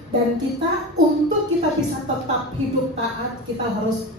Dan kita, untuk kita bisa tetap hidup taat, kita harus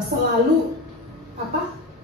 selalu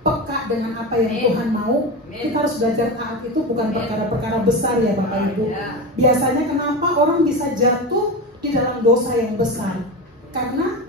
peka dengan apa yang Tuhan mau. Kita harus belajar taat, itu bukan perkara-perkara besar ya Bapak Ibu. Biasanya kenapa orang bisa jatuh di dalam dosa yang besar? Karena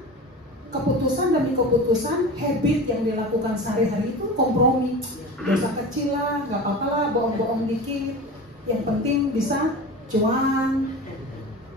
keputusan demi keputusan, habit yang dilakukan sehari-hari itu kompromi. Dosa kecil lah, gak apa-apa lah, bohong-bohong dikit, yang penting bisa cuan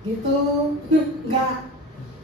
gitu. Nggak,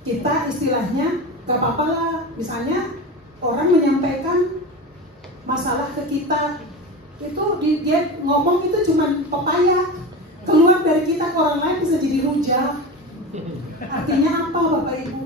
kita istilahnya gak apa-apa lah, misalnya orang menyampaikan masalah ke kita, itu dia ngomong itu cuma pepaya, keluar dari kita ke orang lain bisa jadi rujak. Artinya apa Bapak Ibu?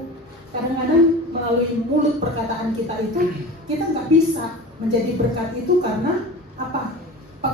Kadang-kadang melalui mulut perkataan kita itu, kita nggak bisa menjadi berkat itu karena apa?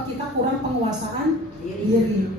Kita kurang penguasaan diri.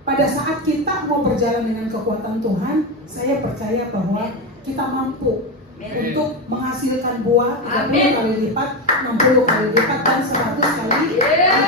Pada saat kita mau berjalan dengan kekuatan Tuhan, saya percaya bahwa kita mampu untuk menghasilkan buah 30 kali lipat, 60 kali lipat, dan 100 kali lipat.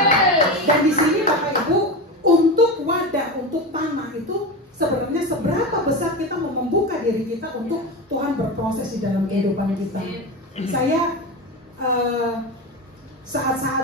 Dan di sini Bapak Ibu, untuk wadah, untuk tanah itu sebenarnya seberapa besar kita mau membuka diri kita untuk Tuhan berproses di dalam kehidupan kita. Saya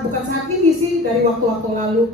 bukan saat ini sih, dari waktu-waktu lalu,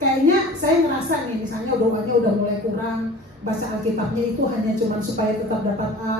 kayaknya saya ngerasa nih, misalnya doanya udah mulai kurang, baca Alkitabnya itu hanya cuma supaya tetap dapat A.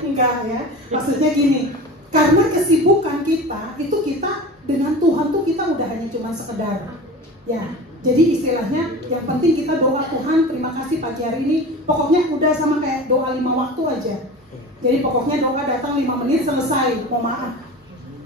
Enggak ya, maksudnya gini, karena kesibukan kita itu, kita dengan Tuhan tuh kita udah hanya cuma sekedar ya. Jadi istilahnya yang penting kita doa, Tuhan terima kasih pagi hari ini, pokoknya udah sama kayak doa 5 waktu aja. Jadi pokoknya doa datang 5 menit selesai, mau maaf.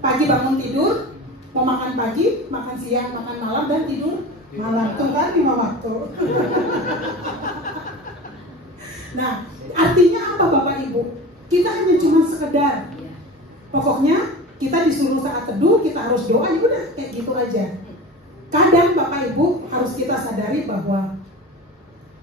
Pagi bangun tidur, mau makan pagi, makan siang, makan malam, dan tidur malam. Tuh kan 5 waktu. Nah, artinya apa Bapak Ibu? Kita hanya cuma sekedar, pokoknya kita disuruh saat teduh, kita harus doa, ya udah kayak gitu aja. Kadang Bapak Ibu harus kita sadari bahwa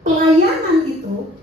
pelayanan itu,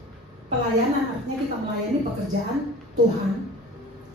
pelayanan artinya kita melayani pekerjaan Tuhan,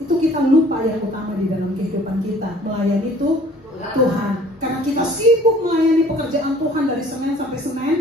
itu kita lupa yang utama di dalam kehidupan kita, melayani itu Tuhan. Karena kita sibuk melayani pekerjaan Tuhan dari Senin sampai Senin,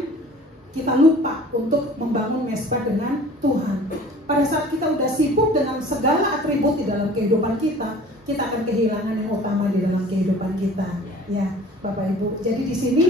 kita lupa untuk membangun mesbah dengan Tuhan. Pada saat kita udah sibuk dengan segala atribut di dalam kehidupan kita, kita akan kehilangan yang utama di dalam kehidupan kita, ya Bapak Ibu. Jadi di sini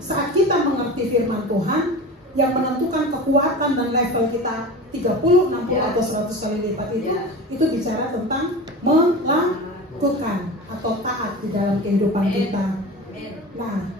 saat kita mengerti firman Tuhan yang menentukan kekuatan dan level kita 30, 60 atau 100 kali lipat itu bicara tentang melakukan atau taat di dalam kehidupan kita. Nah,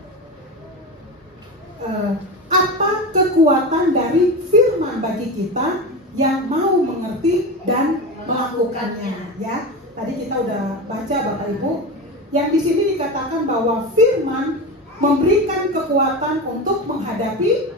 apa kekuatan dari firman bagi kita yang mau mengerti dan melakukannya? Ya, tadi kita udah baca Bapak Ibu. Yang di sini dikatakan bahwa firman memberikan kekuatan untuk menghadapi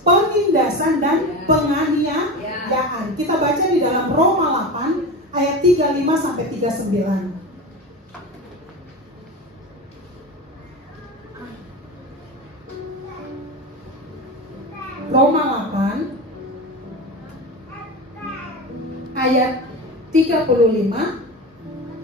penindasan dan penganiayaan. Kita baca di dalam Roma 8 ayat 35 sampai 39. Roma 8 ayat 35.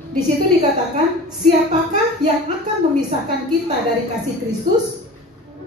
Di situ dikatakan, siapakah yang akan memisahkan kita dari kasih Kristus?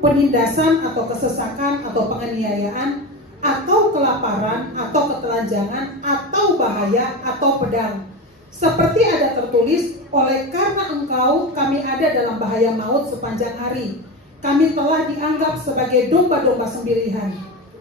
Penindasan atau kesesakan atau penganiayaan atau kelaparan atau ketelanjangan atau bahaya atau pedang. Seperti ada tertulis, oleh karena engkau kami ada dalam bahaya maut sepanjang hari. Kami telah dianggap sebagai domba-domba sembelihan.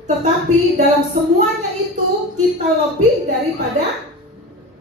Tetapi dalam semuanya itu kita lebih daripada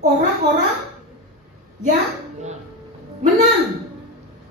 orang-orang yang menang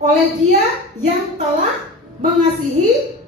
oleh Dia yang telah mengasihi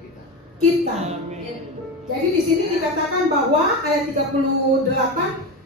kita. Jadi di sini dikatakan bahwa ayat 38,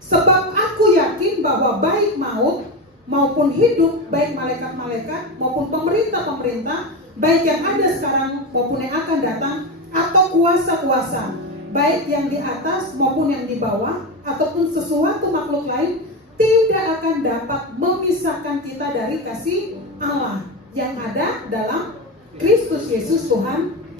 sebab aku yakin bahwa baik maut maupun hidup, baik malaikat-malaikat maupun pemerintah-pemerintah, baik yang ada sekarang maupun yang akan datang, atau kuasa-kuasa, baik yang di atas maupun yang di bawah, ataupun sesuatu makhluk lain, tidak akan dapat memisahkan kita dari kasih Allah yang ada dalam Kristus Yesus Tuhan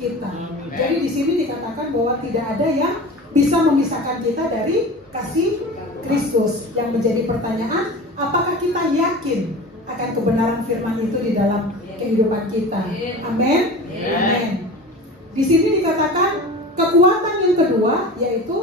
kita. Jadi di sini dikatakan bahwa tidak ada yang bisa memisahkan kita dari kasih Kristus. Yang menjadi pertanyaan, apakah kita yakin akan kebenaran firman itu di dalam kehidupan kita? Amin. Amin. Di sini dikatakan kekuatan yang kedua, yaitu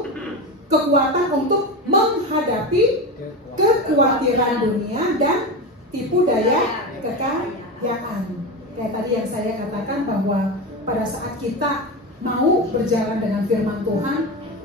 kekuatan untuk menghadapi kekhawatiran dunia dan tipu daya kekayaan. Kayak tadi yang saya katakan bahwa pada saat kita mau berjalan dengan firman Tuhan,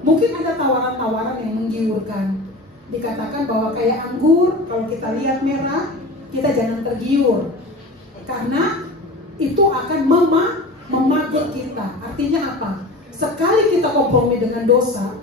mungkin ada tawaran-tawaran yang menggiurkan. Dikatakan bahwa kayak anggur, kalau kita lihat merah, kita jangan tergiur, karena itu akan memagut kita. Artinya apa? Sekali kita kompromi dengan dosa,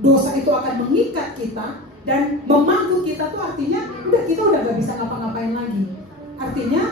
dosa itu akan mengikat kita dan memagut kita. Tuh artinya kita udah gak bisa ngapa-ngapain lagi. Artinya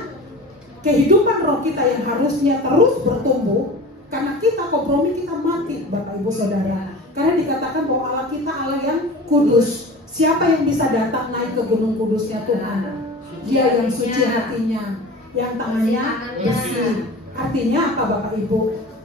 kehidupan roh kita yang harusnya terus bertumbuh, karena kita kompromi, kita mati, Bapak Ibu Saudara. Karena dikatakan bahwa Allah kita Allah yang kudus. Siapa yang bisa datang naik ke gunung kudusnya Tuhan? Dia yang suci hatinya, yang tangannya bersih. Artinya apa Bapak Ibu?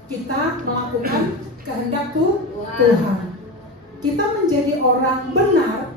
Kita melakukan kehendak Tuhan. Kita menjadi orang benar,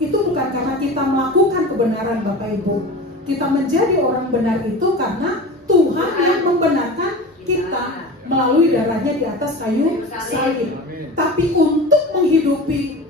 itu bukan karena kita melakukan kebenaran Bapak Ibu. Kita menjadi orang benar itu karena Tuhan yang membenarkan kita melalui darahnya di atas kayu salib. Tapi untuk menghidupi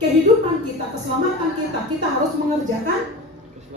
kehidupan kita, keselamatan kita, kita harus mengerjakan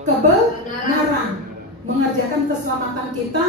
kebenaran, mengerjakan keselamatan kita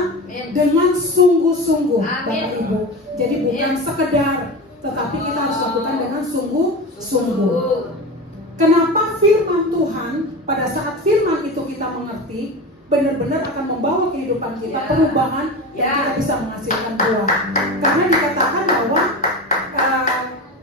dengan sungguh-sungguh, Bapak Ibu. Jadi bukan sekedar, tetapi kita harus lakukan dengan sungguh-sungguh. Kenapa firman Tuhan, pada saat firman itu kita mengerti, benar-benar akan membawa kehidupan kita perubahan yang kita bisa menghasilkan buah. Karena dikatakan bahwa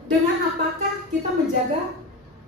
dengan apakah kita menjaga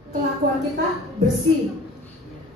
kelakuan kita bersih.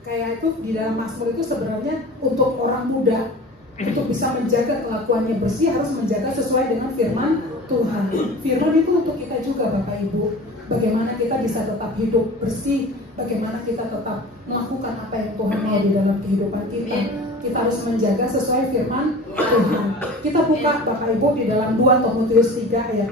Kayak itu di dalam Mazmur itu sebenarnya untuk orang muda, untuk bisa menjaga kelakuannya bersih harus menjaga sesuai dengan firman Tuhan. Firman itu untuk kita juga Bapak Ibu. Bagaimana kita bisa tetap hidup bersih, bagaimana kita tetap melakukan apa yang Tuhan mau di dalam kehidupan kita. Kita harus menjaga sesuai firman Tuhan. Kita buka Bapak Ibu di dalam 2 Timotius 3 ayat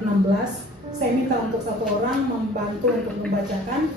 16. Saya minta untuk satu orang membantu untuk membacakan.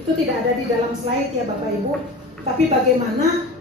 Itu tidak ada di dalam slide ya Bapak Ibu. Tapi bagaimana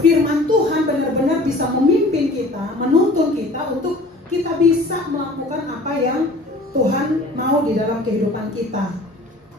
firman Tuhan benar-benar bisa memimpin kita, menuntun kita untuk kita bisa melakukan apa yang Tuhan mau di dalam kehidupan kita.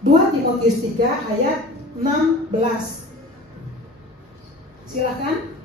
2 Timotius 3 ayat 16. Silakan.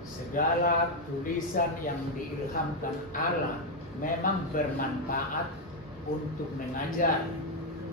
Segala tulisan yang diilhamkan Allah memang bermanfaat untuk mengajar,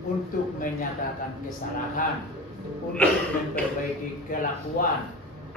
untuk menyatakan kesalahan, untuk memperbaiki kelakuan,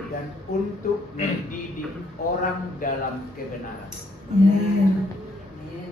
dan untuk mendidik orang dalam kebenaran.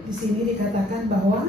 Di sini dikatakan bahwa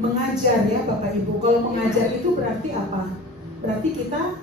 mengajar ya Bapak Ibu. Kalau mengajar itu berarti apa? Berarti kita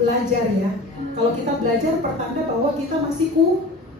belajar ya. Kalau kita belajar pertanda bahwa kita masih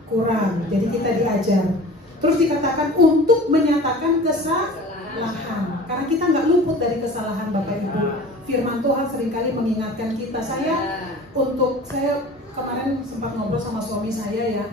kurang. Jadi kita diajar. Terus dikatakan untuk menyatakan kesalahan. Karena kita nggak luput dari kesalahan Bapak Ibu. Firman Tuhan seringkali mengingatkan kita. Saya kemarin sempat ngobrol sama suami saya ya.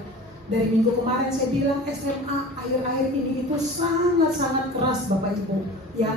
Dari minggu kemarin saya bilang SMA akhir-akhir ini itu sangat-sangat keras Bapak Ibu ya.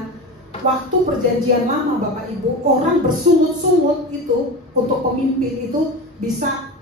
Waktu perjanjian lama Bapak Ibu, orang bersungut-sungut itu untuk pemimpin itu bisa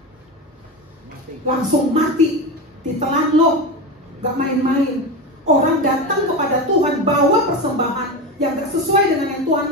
langsung mati, ditelan loh, gak main-main. Orang datang kepada Tuhan bawa persembahan yang gak sesuai dengan yang Tuhan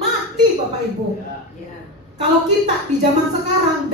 mati Bapak Ibu. Kalau kita di zaman sekarang,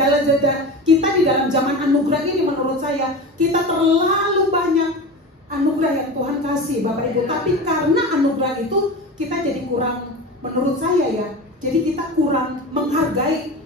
kita di dalam zaman anugerah ini menurut saya, kita terlalu banyak anugerah yang Tuhan kasih Bapak Ibu. Tapi karena anugerah itu, kita jadi kurang, menurut saya ya, jadi kita kurang menghargai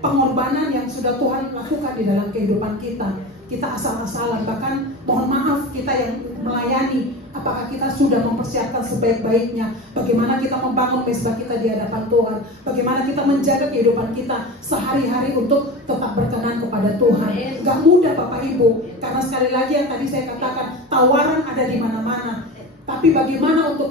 pengorbanan yang sudah Tuhan lakukan di dalam kehidupan kita. Kita asal-asalan, bahkan mohon maaf kita yang melayani, apakah kita sudah mempersiapkan sebaik-baiknya, bagaimana kita membangun mezbah kita di hadapan Tuhan, bagaimana kita menjaga kehidupan kita sehari-hari untuk tetap berkenan kepada Tuhan. Gak mudah Bapak Ibu, karena sekali lagi yang tadi saya katakan, tawaran ada di mana-mana, tapi bagaimana untuk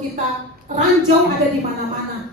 kita ranjau ada di mana-mana,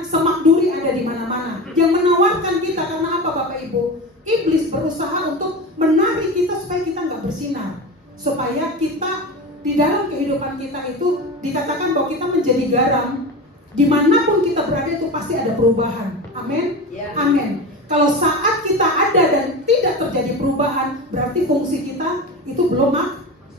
semak duri ada di mana-mana yang menawarkan kita. Karena apa Bapak Ibu? Iblis berusaha untuk menarik kita supaya kita nggak bersinar, supaya kita di dalam kehidupan kita itu dikatakan bahwa kita menjadi garam. Dimanapun kita berada itu pasti ada perubahan. Amin. Amin. Kalau saat kita ada dan tidak terjadi perubahan, berarti fungsi kita itu belum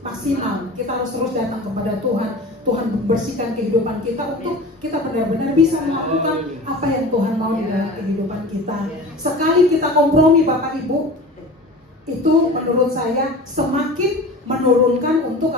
maksimal. Kita harus terus datang kepada Tuhan. Tuhan membersihkan kehidupan kita untuk kita benar-benar bisa melakukan apa yang Tuhan mau di dalam kehidupan kita. Sekali kita kompromi Bapak Ibu, itu menurut saya semakin menurunkan untuk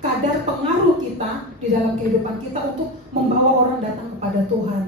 kadar pengaruh kita di dalam kehidupan kita untuk membawa orang datang kepada Tuhan.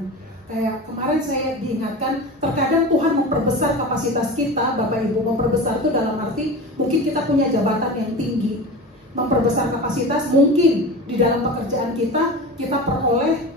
Kayak kemarin saya diingatkan, terkadang Tuhan memperbesar kapasitas kita Bapak Ibu. Memperbesar itu dalam arti mungkin kita punya jabatan yang tinggi, memperbesar kapasitas, mungkin di dalam pekerjaan kita peroleh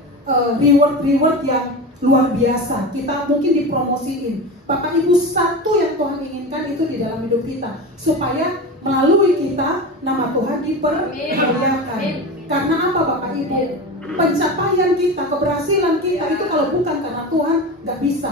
reward yang luar biasa, kita mungkin dipromosiin. Bapak Ibu, satu yang Tuhan inginkan itu di dalam hidup kita, supaya melalui kita nama Tuhan dipermuliakan. Karena apa Bapak Ibu? Pencapaian kita, keberhasilan kita itu kalau bukan karena Tuhan gak bisa.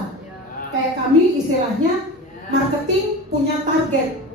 Kayak kami istilahnya marketing punya target.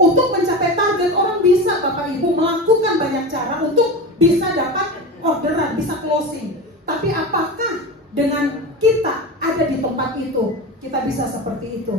Untuk mencapai target, orang bisa Bapak Ibu melakukan banyak cara untuk bisa dapat orderan, bisa closing. Tapi apakah dengan kita ada di tempat itu, kita bisa seperti itu?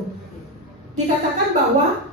Dikatakan bahwa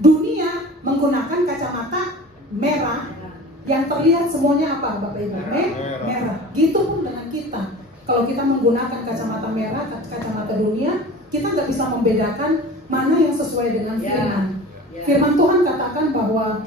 dunia menggunakan kacamata merah, yang terlihat semuanya apa Bapak Ibu? Merah. Gitu pun dengan kita. Kalau kita menggunakan kacamata merah, kacamata dunia, kita nggak bisa membedakan mana yang sesuai dengan firman. Firman Tuhan katakan bahwa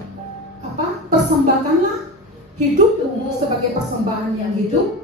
persembahkanlah hidupmu sebagai persembahan yang hidup,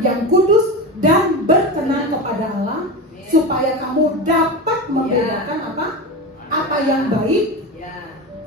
yang kudus dan berkenan kepada Allah, supaya kamu dapat membedakan apa yang baik,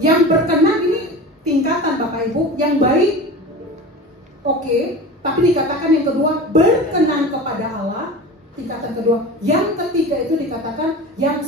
yang berkenan. Ini tingkatan Bapak Ibu, yang baik, oke, tapi dikatakan yang kedua berkenan kepada Allah, tingkatan kedua. Yang ketiga itu dikatakan yang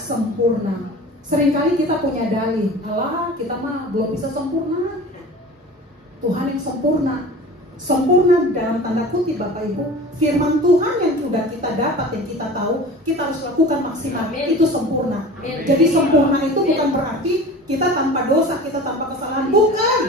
sempurna. Seringkali kita punya dalih, Allah kita mah belum bisa sempurna. Tuhan yang sempurna dalam tanda kutip Bapak Ibu, firman Tuhan yang sudah kita dapat, yang kita tahu, kita harus lakukan maksimal. Itu sempurna. Jadi sempurna itu bukan berarti kita tanpa dosa, kita tanpa kesalahan, bukan.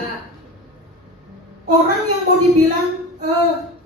Orang yang mau dibilang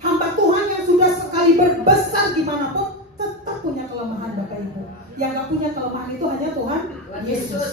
hamba Tuhan yang sudah sekali besar gimana pun tetap punya kelemahan Bapak Ibu. Yang gak punya kelemahan itu hanya Tuhan Yesus.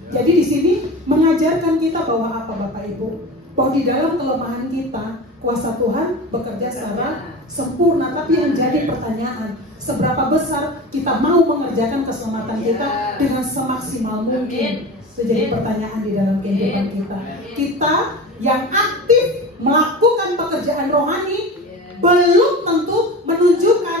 Jadi di sini mengajarkan kita bahwa apa Bapak Ibu? Bahwa di dalam kelemahan kita kuasa Tuhan bekerja secara sempurna. Tapi yang jadi pertanyaan, seberapa besar kita mau mengerjakan keselamatan kita dengan semaksimal mungkin? Itu jadi pertanyaan di dalam kehidupan kita. Kita yang aktif melakukan pekerjaan rohani belum tentu menunjukkan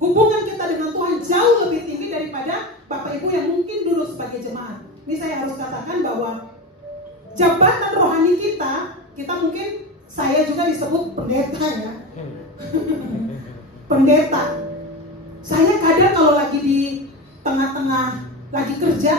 hubungan kita dengan Tuhan jauh lebih tinggi daripada Bapak Ibu yang mungkin dulu sebagai jemaat. Ini saya harus katakan bahwa jabatan rohani kita mungkin, saya juga disebut pendeta ya. Pendeta. Saya kadang kalau lagi di tengah-tengah lagi kerja,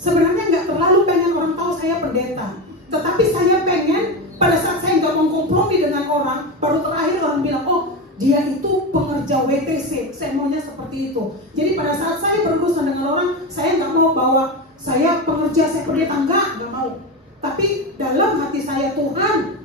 sebenarnya nggak terlalu pengen orang tahu saya pendeta. Tetapi saya pengen pada saat saya nggak mengkompromi dengan orang, baru terakhir orang bilang, oh dia itu pengerja WTC, saya maunya seperti itu. Jadi pada saat saya berurusan dengan orang, saya nggak mau bahwa saya pengerja, saya pendeta, nggak mau. Tapi dalam hati saya, Tuhan,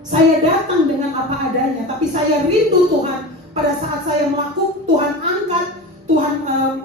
saya datang dengan apa adanya, tapi saya rindu Tuhan. Pada saat saya melakukan, Tuhan angkat, Tuhan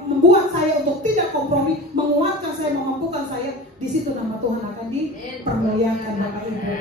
membuat saya untuk tidak kompromi, menguatkan saya, memampukan saya. Di situ nama Tuhan akan dipermuliakan Bapak Ibu.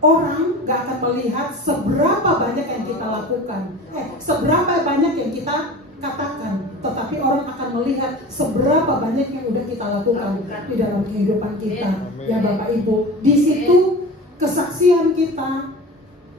Orang gak akan melihat seberapa banyak yang kita lakukan, seberapa banyak yang kita katakan, tetapi orang akan melihat seberapa banyak yang udah kita lakukan di dalam kehidupan kita. Ya Bapak Ibu, di situ kesaksian kita,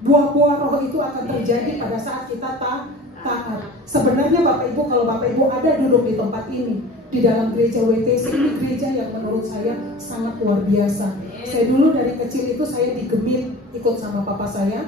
buah-buah roh itu akan terjadi pada saat kita taat. Sebenarnya Bapak Ibu, kalau Bapak Ibu ada duduk di tempat ini, di dalam gereja WTC, ini gereja yang menurut saya sangat luar biasa. Saya dulu dari kecil itu saya digemit ikut sama papa saya.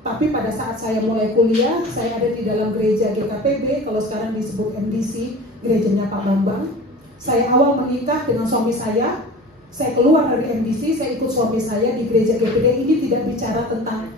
Tapi pada saat saya mulai kuliah, saya ada di dalam gereja GKPB, kalau sekarang disebut MDC, gerejanya Pak Bambang. Saya awal menikah dengan suami saya keluar dari MDC, saya ikut suami saya di gereja GKPB. Ini tidak bicara tentang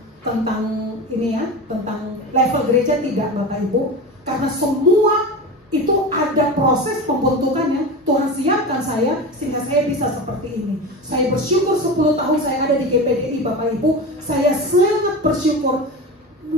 ini ya, tentang level gereja, tidak Bapak Ibu. Karena semua itu ada proses pembentukan yang Tuhan siapkan saya sehingga saya bisa seperti ini. Saya bersyukur 10 tahun saya ada di GPDI Bapak Ibu. Saya sangat bersyukur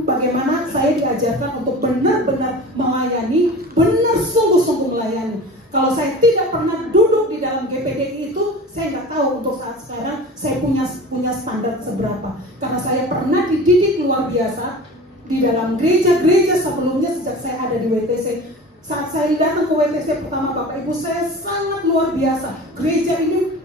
bagaimana saya diajarkan untuk benar-benar melayani, benar sungguh-sungguh melayani. Kalau saya tidak pernah duduk di dalam GPDI itu, saya nggak tahu untuk saat sekarang saya punya standar seberapa. Karena saya pernah dididik luar biasa di dalam gereja-gereja sebelumnya sejak saya ada di WTC. Saat saya datang ke WTC pertama Bapak Ibu, saya sangat luar biasa. Gereja ini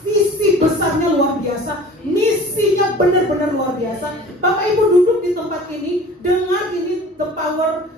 visi besarnya luar biasa, misinya benar-benar luar biasa. Bapak Ibu duduk di tempat ini, dengar ini the power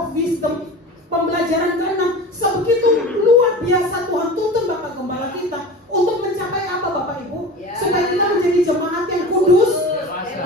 of wisdom, pembelajaran ke-6. Sebegitu luar biasa Tuhan tuntun Bapak Gembala kita untuk mencapai apa Bapak Ibu? Supaya kita menjadi jemaat yang kudus,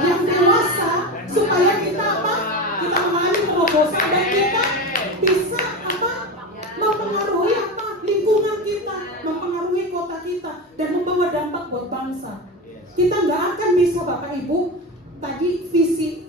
yang dewasa, supaya kita apa? Kita mengalami terobosan dan kita bisa mempengaruhi lingkungan kita, mempengaruhi kota kita, dan membawa dampak buat bangsa. Kita nggak akan bisa Bapak Ibu, tadi visi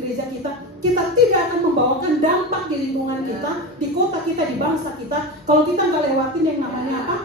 gereja kita tidak akan membawakan dampak di lingkungan kita, di kota kita, di bangsa kita, kalau kita nggak lewatin yang namanya apa?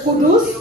Kudus,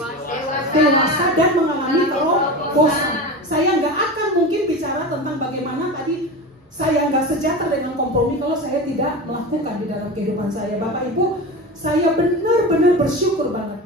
dewasa, dan mengalami terobosan. Saya nggak akan mungkin bicara tentang bagaimana tadi saya nggak sejahtera dengan kompromi kalau saya tidak melakukan di dalam kehidupan saya. Bapak Ibu, saya benar-benar bersyukur banget.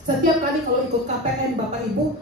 Setiap kali kalau ikut KPN Bapak Ibu,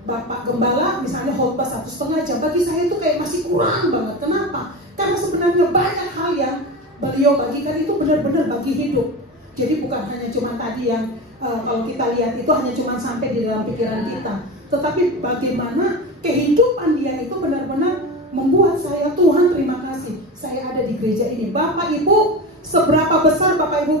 Bapak Gembala misalnya khotbah 1,5 jam, bagi saya itu kayak masih kurang banget. Kenapa? Karena sebenarnya banyak hal yang beliau bagikan itu benar-benar bagi hidup. Jadi bukan hanya cuma tadi yang kalau kita lihat itu hanya cuma sampai di dalam pikiran kita, tetapi bagaimana kehidupan dia itu benar-benar membuat saya, Tuhan terima kasih saya ada di gereja ini. Bapak Ibu, seberapa besar Bapak Ibu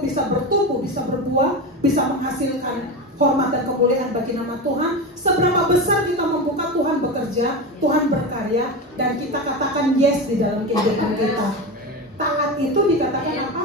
bisa bertumbuh, bisa berbuah, bisa menghasilkan hormat dan kemuliaan bagi nama Tuhan, seberapa besar kita membuka Tuhan bekerja, Tuhan berkarya, dan kita katakan yes di dalam kehidupan kita. Taat itu dikatakan apa?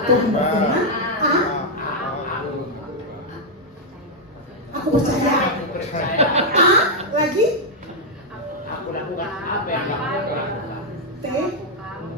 Tuhan berfirman. Aku percaya. Lagi? Aku lakukan apa yang kamu lakukan.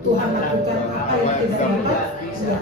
Tuhan lakukan apa yang tidak dapat. Ya.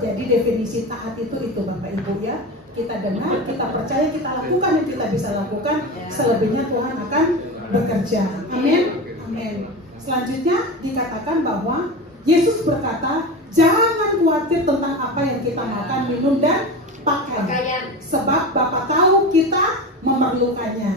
Jadi definisi taat itu Bapak Ibu ya. Kita dengar, kita percaya, kita lakukan yang kita bisa lakukan. Selebihnya Tuhan akan bekerja. Amin. Amin. Selanjutnya dikatakan bahwa Yesus berkata, jangan khawatir tentang apa yang kita makan, minum, dan pakaian. Sebab Bapa tahu kita memerlukannya.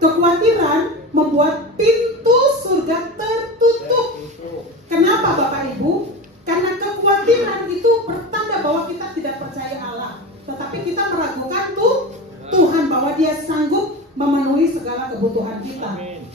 Kekhawatiran membuat pintu surga tertutup. Kenapa Bapak Ibu? Karena kekhawatiran itu pertanda bahwa kita tidak percaya Allah, tetapi kita meragukan Tuhan bahwa Dia sanggup memenuhi segala kebutuhan kita.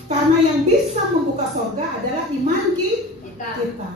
Karena yang bisa membuka surga adalah iman kita.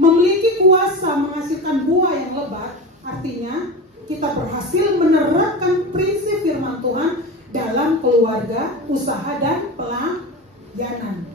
Memiliki kuasa menghasilkan buah yang lebat, artinya kita berhasil menerapkan prinsip firman Tuhan dalam keluarga, usaha, dan pelayanan.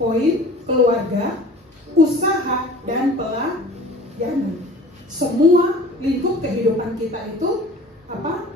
Poin keluarga, usaha, dan pelayanan. Semua lingkup kehidupan kita itu apa?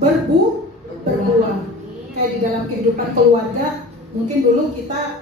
Berbuah. Kayak di dalam kehidupan keluarga, mungkin dulu kita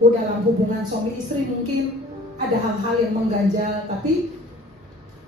dalam hubungan suami istri mungkin ada hal-hal yang mengganjal, tapi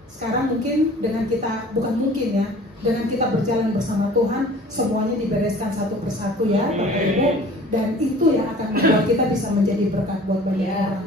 sekarang mungkin dengan kita, bukan mungkin ya, dengan kita berjalan bersama Tuhan, semuanya dibereskan satu persatu ya Bapak Ibu, dan itu yang akan membuat kita bisa menjadi berkat buat banyak orang.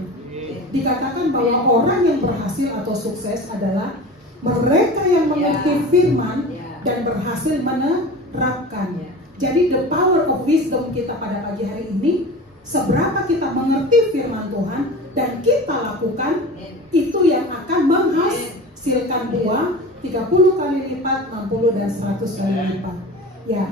Dikatakan bahwa orang yang berhasil atau sukses adalah mereka yang mengerti firman dan berhasil menerapkan. Jadi the power of wisdom kita pada pagi hari ini, seberapa kita mengerti firman Tuhan dan kita lakukan, itu yang akan menghasilkan buah 30 kali lipat, 60 dan 100 kali lipat. Ya,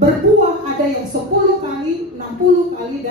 berbuah ada yang 10 kali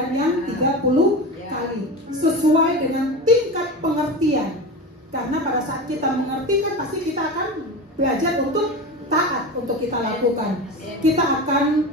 dan yang 30 kali. Sesuai dengan tingkat pengertian. Karena pada saat kita mengerti kan pasti kita akan belajar untuk taat untuk kita lakukan. Kita akan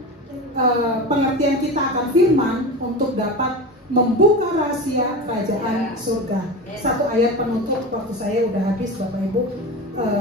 pengertian kita akan firman untuk dapat membuka rahasia kerajaan surga. Satu ayat penutup, waktu saya udah habis Bapak Ibu.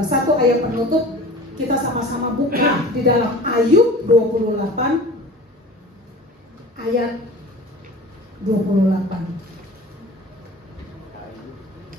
Satu ayat penutup kita sama-sama buka di dalam Ayub 28 ayat 28.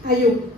Ayub.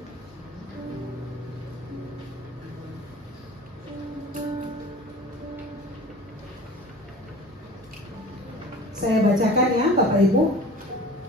Saya bacakan ya Bapak Ibu.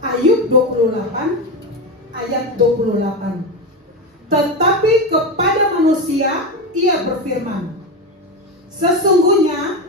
Ayub 28 ayat 28. Tetapi kepada manusia ia berfirman, sesungguhnya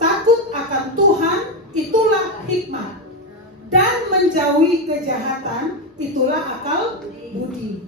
takut akan Tuhan itulah hikmat, dan menjauhi kejahatan itulah akal budi.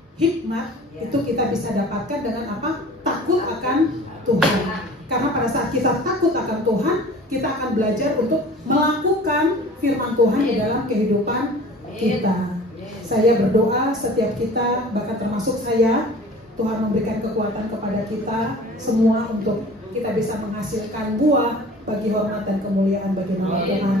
Hikmat itu kita bisa dapatkan dengan apa? Takut akan Tuhan. Karena pada saat kita takut akan Tuhan, kita akan belajar untuk melakukan firman Tuhan di dalam kehidupan kita. Saya berdoa setiap kita, bahkan termasuk saya, Tuhan memberikan kekuatan kepada kita semua untuk kita bisa menghasilkan buah bagi hormat dan kemuliaan bagi nama Tuhan.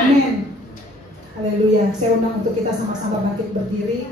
Amin. Haleluya. Saya undang untuk kita sama-sama bangkit berdiri.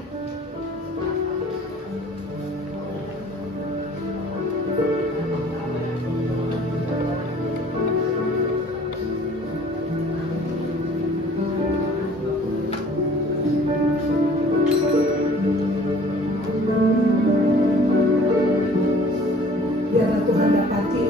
Biarlah Tuhan dapati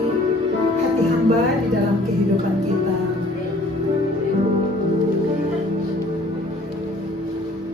hati hamba di dalam kehidupan kita.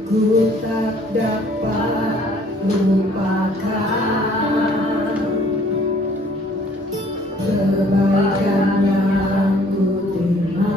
Ku tak dapat lupakan kebaikan yang ku terima,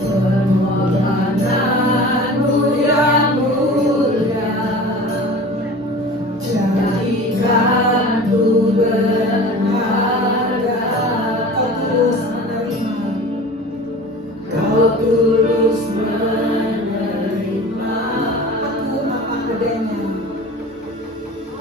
pengorbananmu yang mulia, jadikan ku berharga. Kau tulus menerima, aku apa adanya,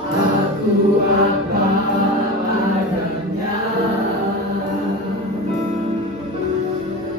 aku apa adanya.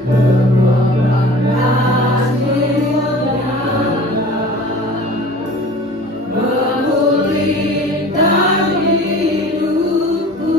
Pengorbananmu memulihkan hidupku.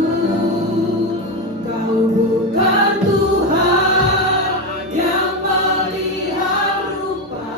Kau bukan Tuhan yang melihat rupa,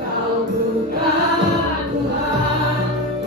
Kau bukan Tuhan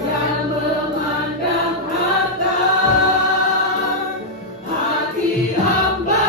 yang memandang harta. Hati hamba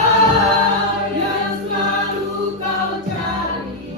yang selalu Kau cari,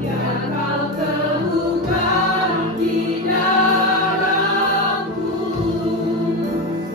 yang Kau temukan di dalamku.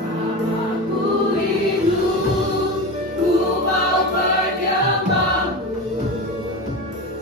Selama ku hidup, ku mau menyembah-Mu.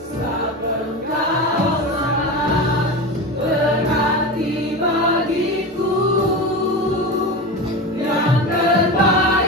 Sebab Engkau sangat berarti bagiku. Yang terbaik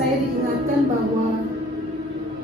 saya diingatkan bahwa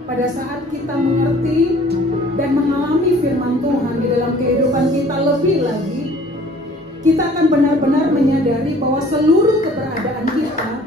pada saat kita mengerti dan mengalami firman Tuhan di dalam kehidupan kita lebih lagi, kita akan benar-benar menyadari bahwa seluruh keberadaan kita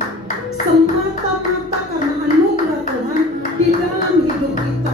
semata-mata karena anugerah Tuhan di dalam hidup kita.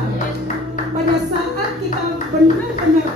Pada saat kita benar-benar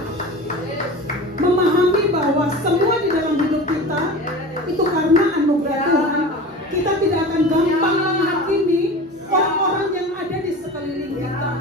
memahami bahwa semua di dalam hidup kita itu karena anugerah Tuhan, kita tidak akan gampang menghakimi orang-orang yang ada di sekeliling kita.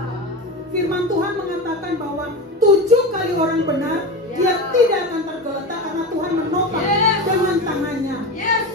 Firman Tuhan mengatakan bahwa 7 kali orang benar, dia tidak akan tergeletak karena Tuhan menopang dengan tangannya.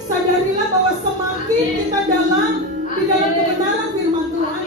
Sadarilah bahwa semakin kita di dalam kebenaran firman Tuhan,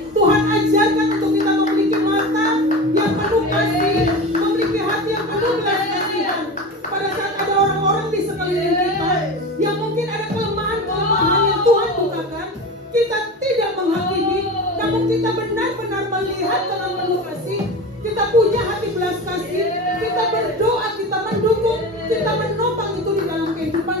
Tuhan ajarkan untuk kita memiliki mata yang penuh kasih, memiliki hati yang penuh belas kasihan. Pada saat ada orang-orang di sekeliling kita yang mungkin ada kelemahan-kelemahan yang Tuhan bukakan, kita tidak menghakimi, namun kita benar-benar melihat dengan penuh kasih. Kita punya hati belas kasih, kita berdoa, kita mendukung, kita menopang itu di dalam kehidupan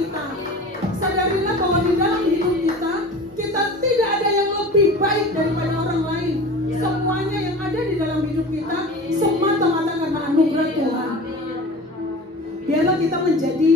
kita. Sadarilah bahwa di dalam hidup kita, kita tidak ada yang lebih baik daripada orang lain. Semuanya yang ada di dalam hidup kita semata-mata karena anugerah Tuhan. Biarlah kita menjadi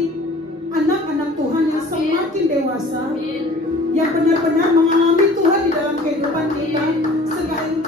anak-anak Tuhan yang semakin dewasa, yang benar-benar mengalami Tuhan di dalam kehidupan kita,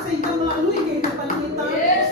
sehingga melalui kehidupan kita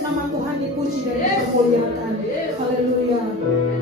nama Tuhan dipuji dan dipermuliakan. Haleluya.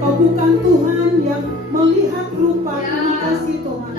Kau bukan Tuhan yang melihat rupa. Terima kasih Tuhan.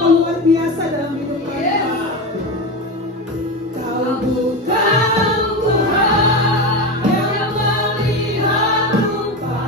Kau luar biasa dalam hidup kita. Kau bukan Tuhan yang melihat rupa.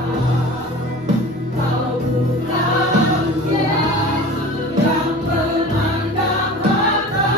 Kau bukan Tuhan yang memandang harta.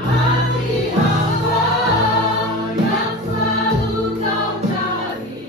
Hati hamba yang selalu kau cari.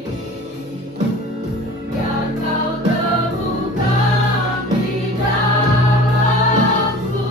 Biar kau temukan di dalamku.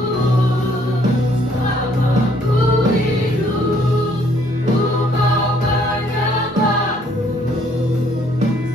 Selama ku hidup, ku mau menyembahmu.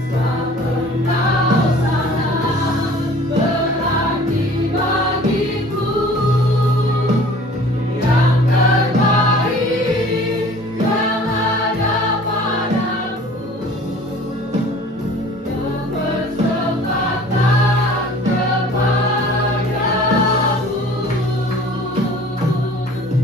Sebab Engkau sangat berarti bagiku. Yang terbaik yang ada padaku. Kebersembahkan kepadamu,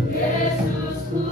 Yesusku.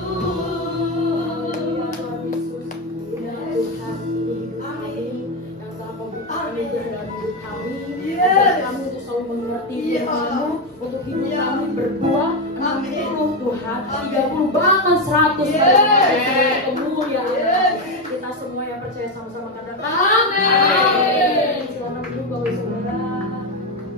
Kami untuk selalu mengerti firman-Mu, untuk hidup kami berdua, 60 Tuhan, 30 bahkan 100 kali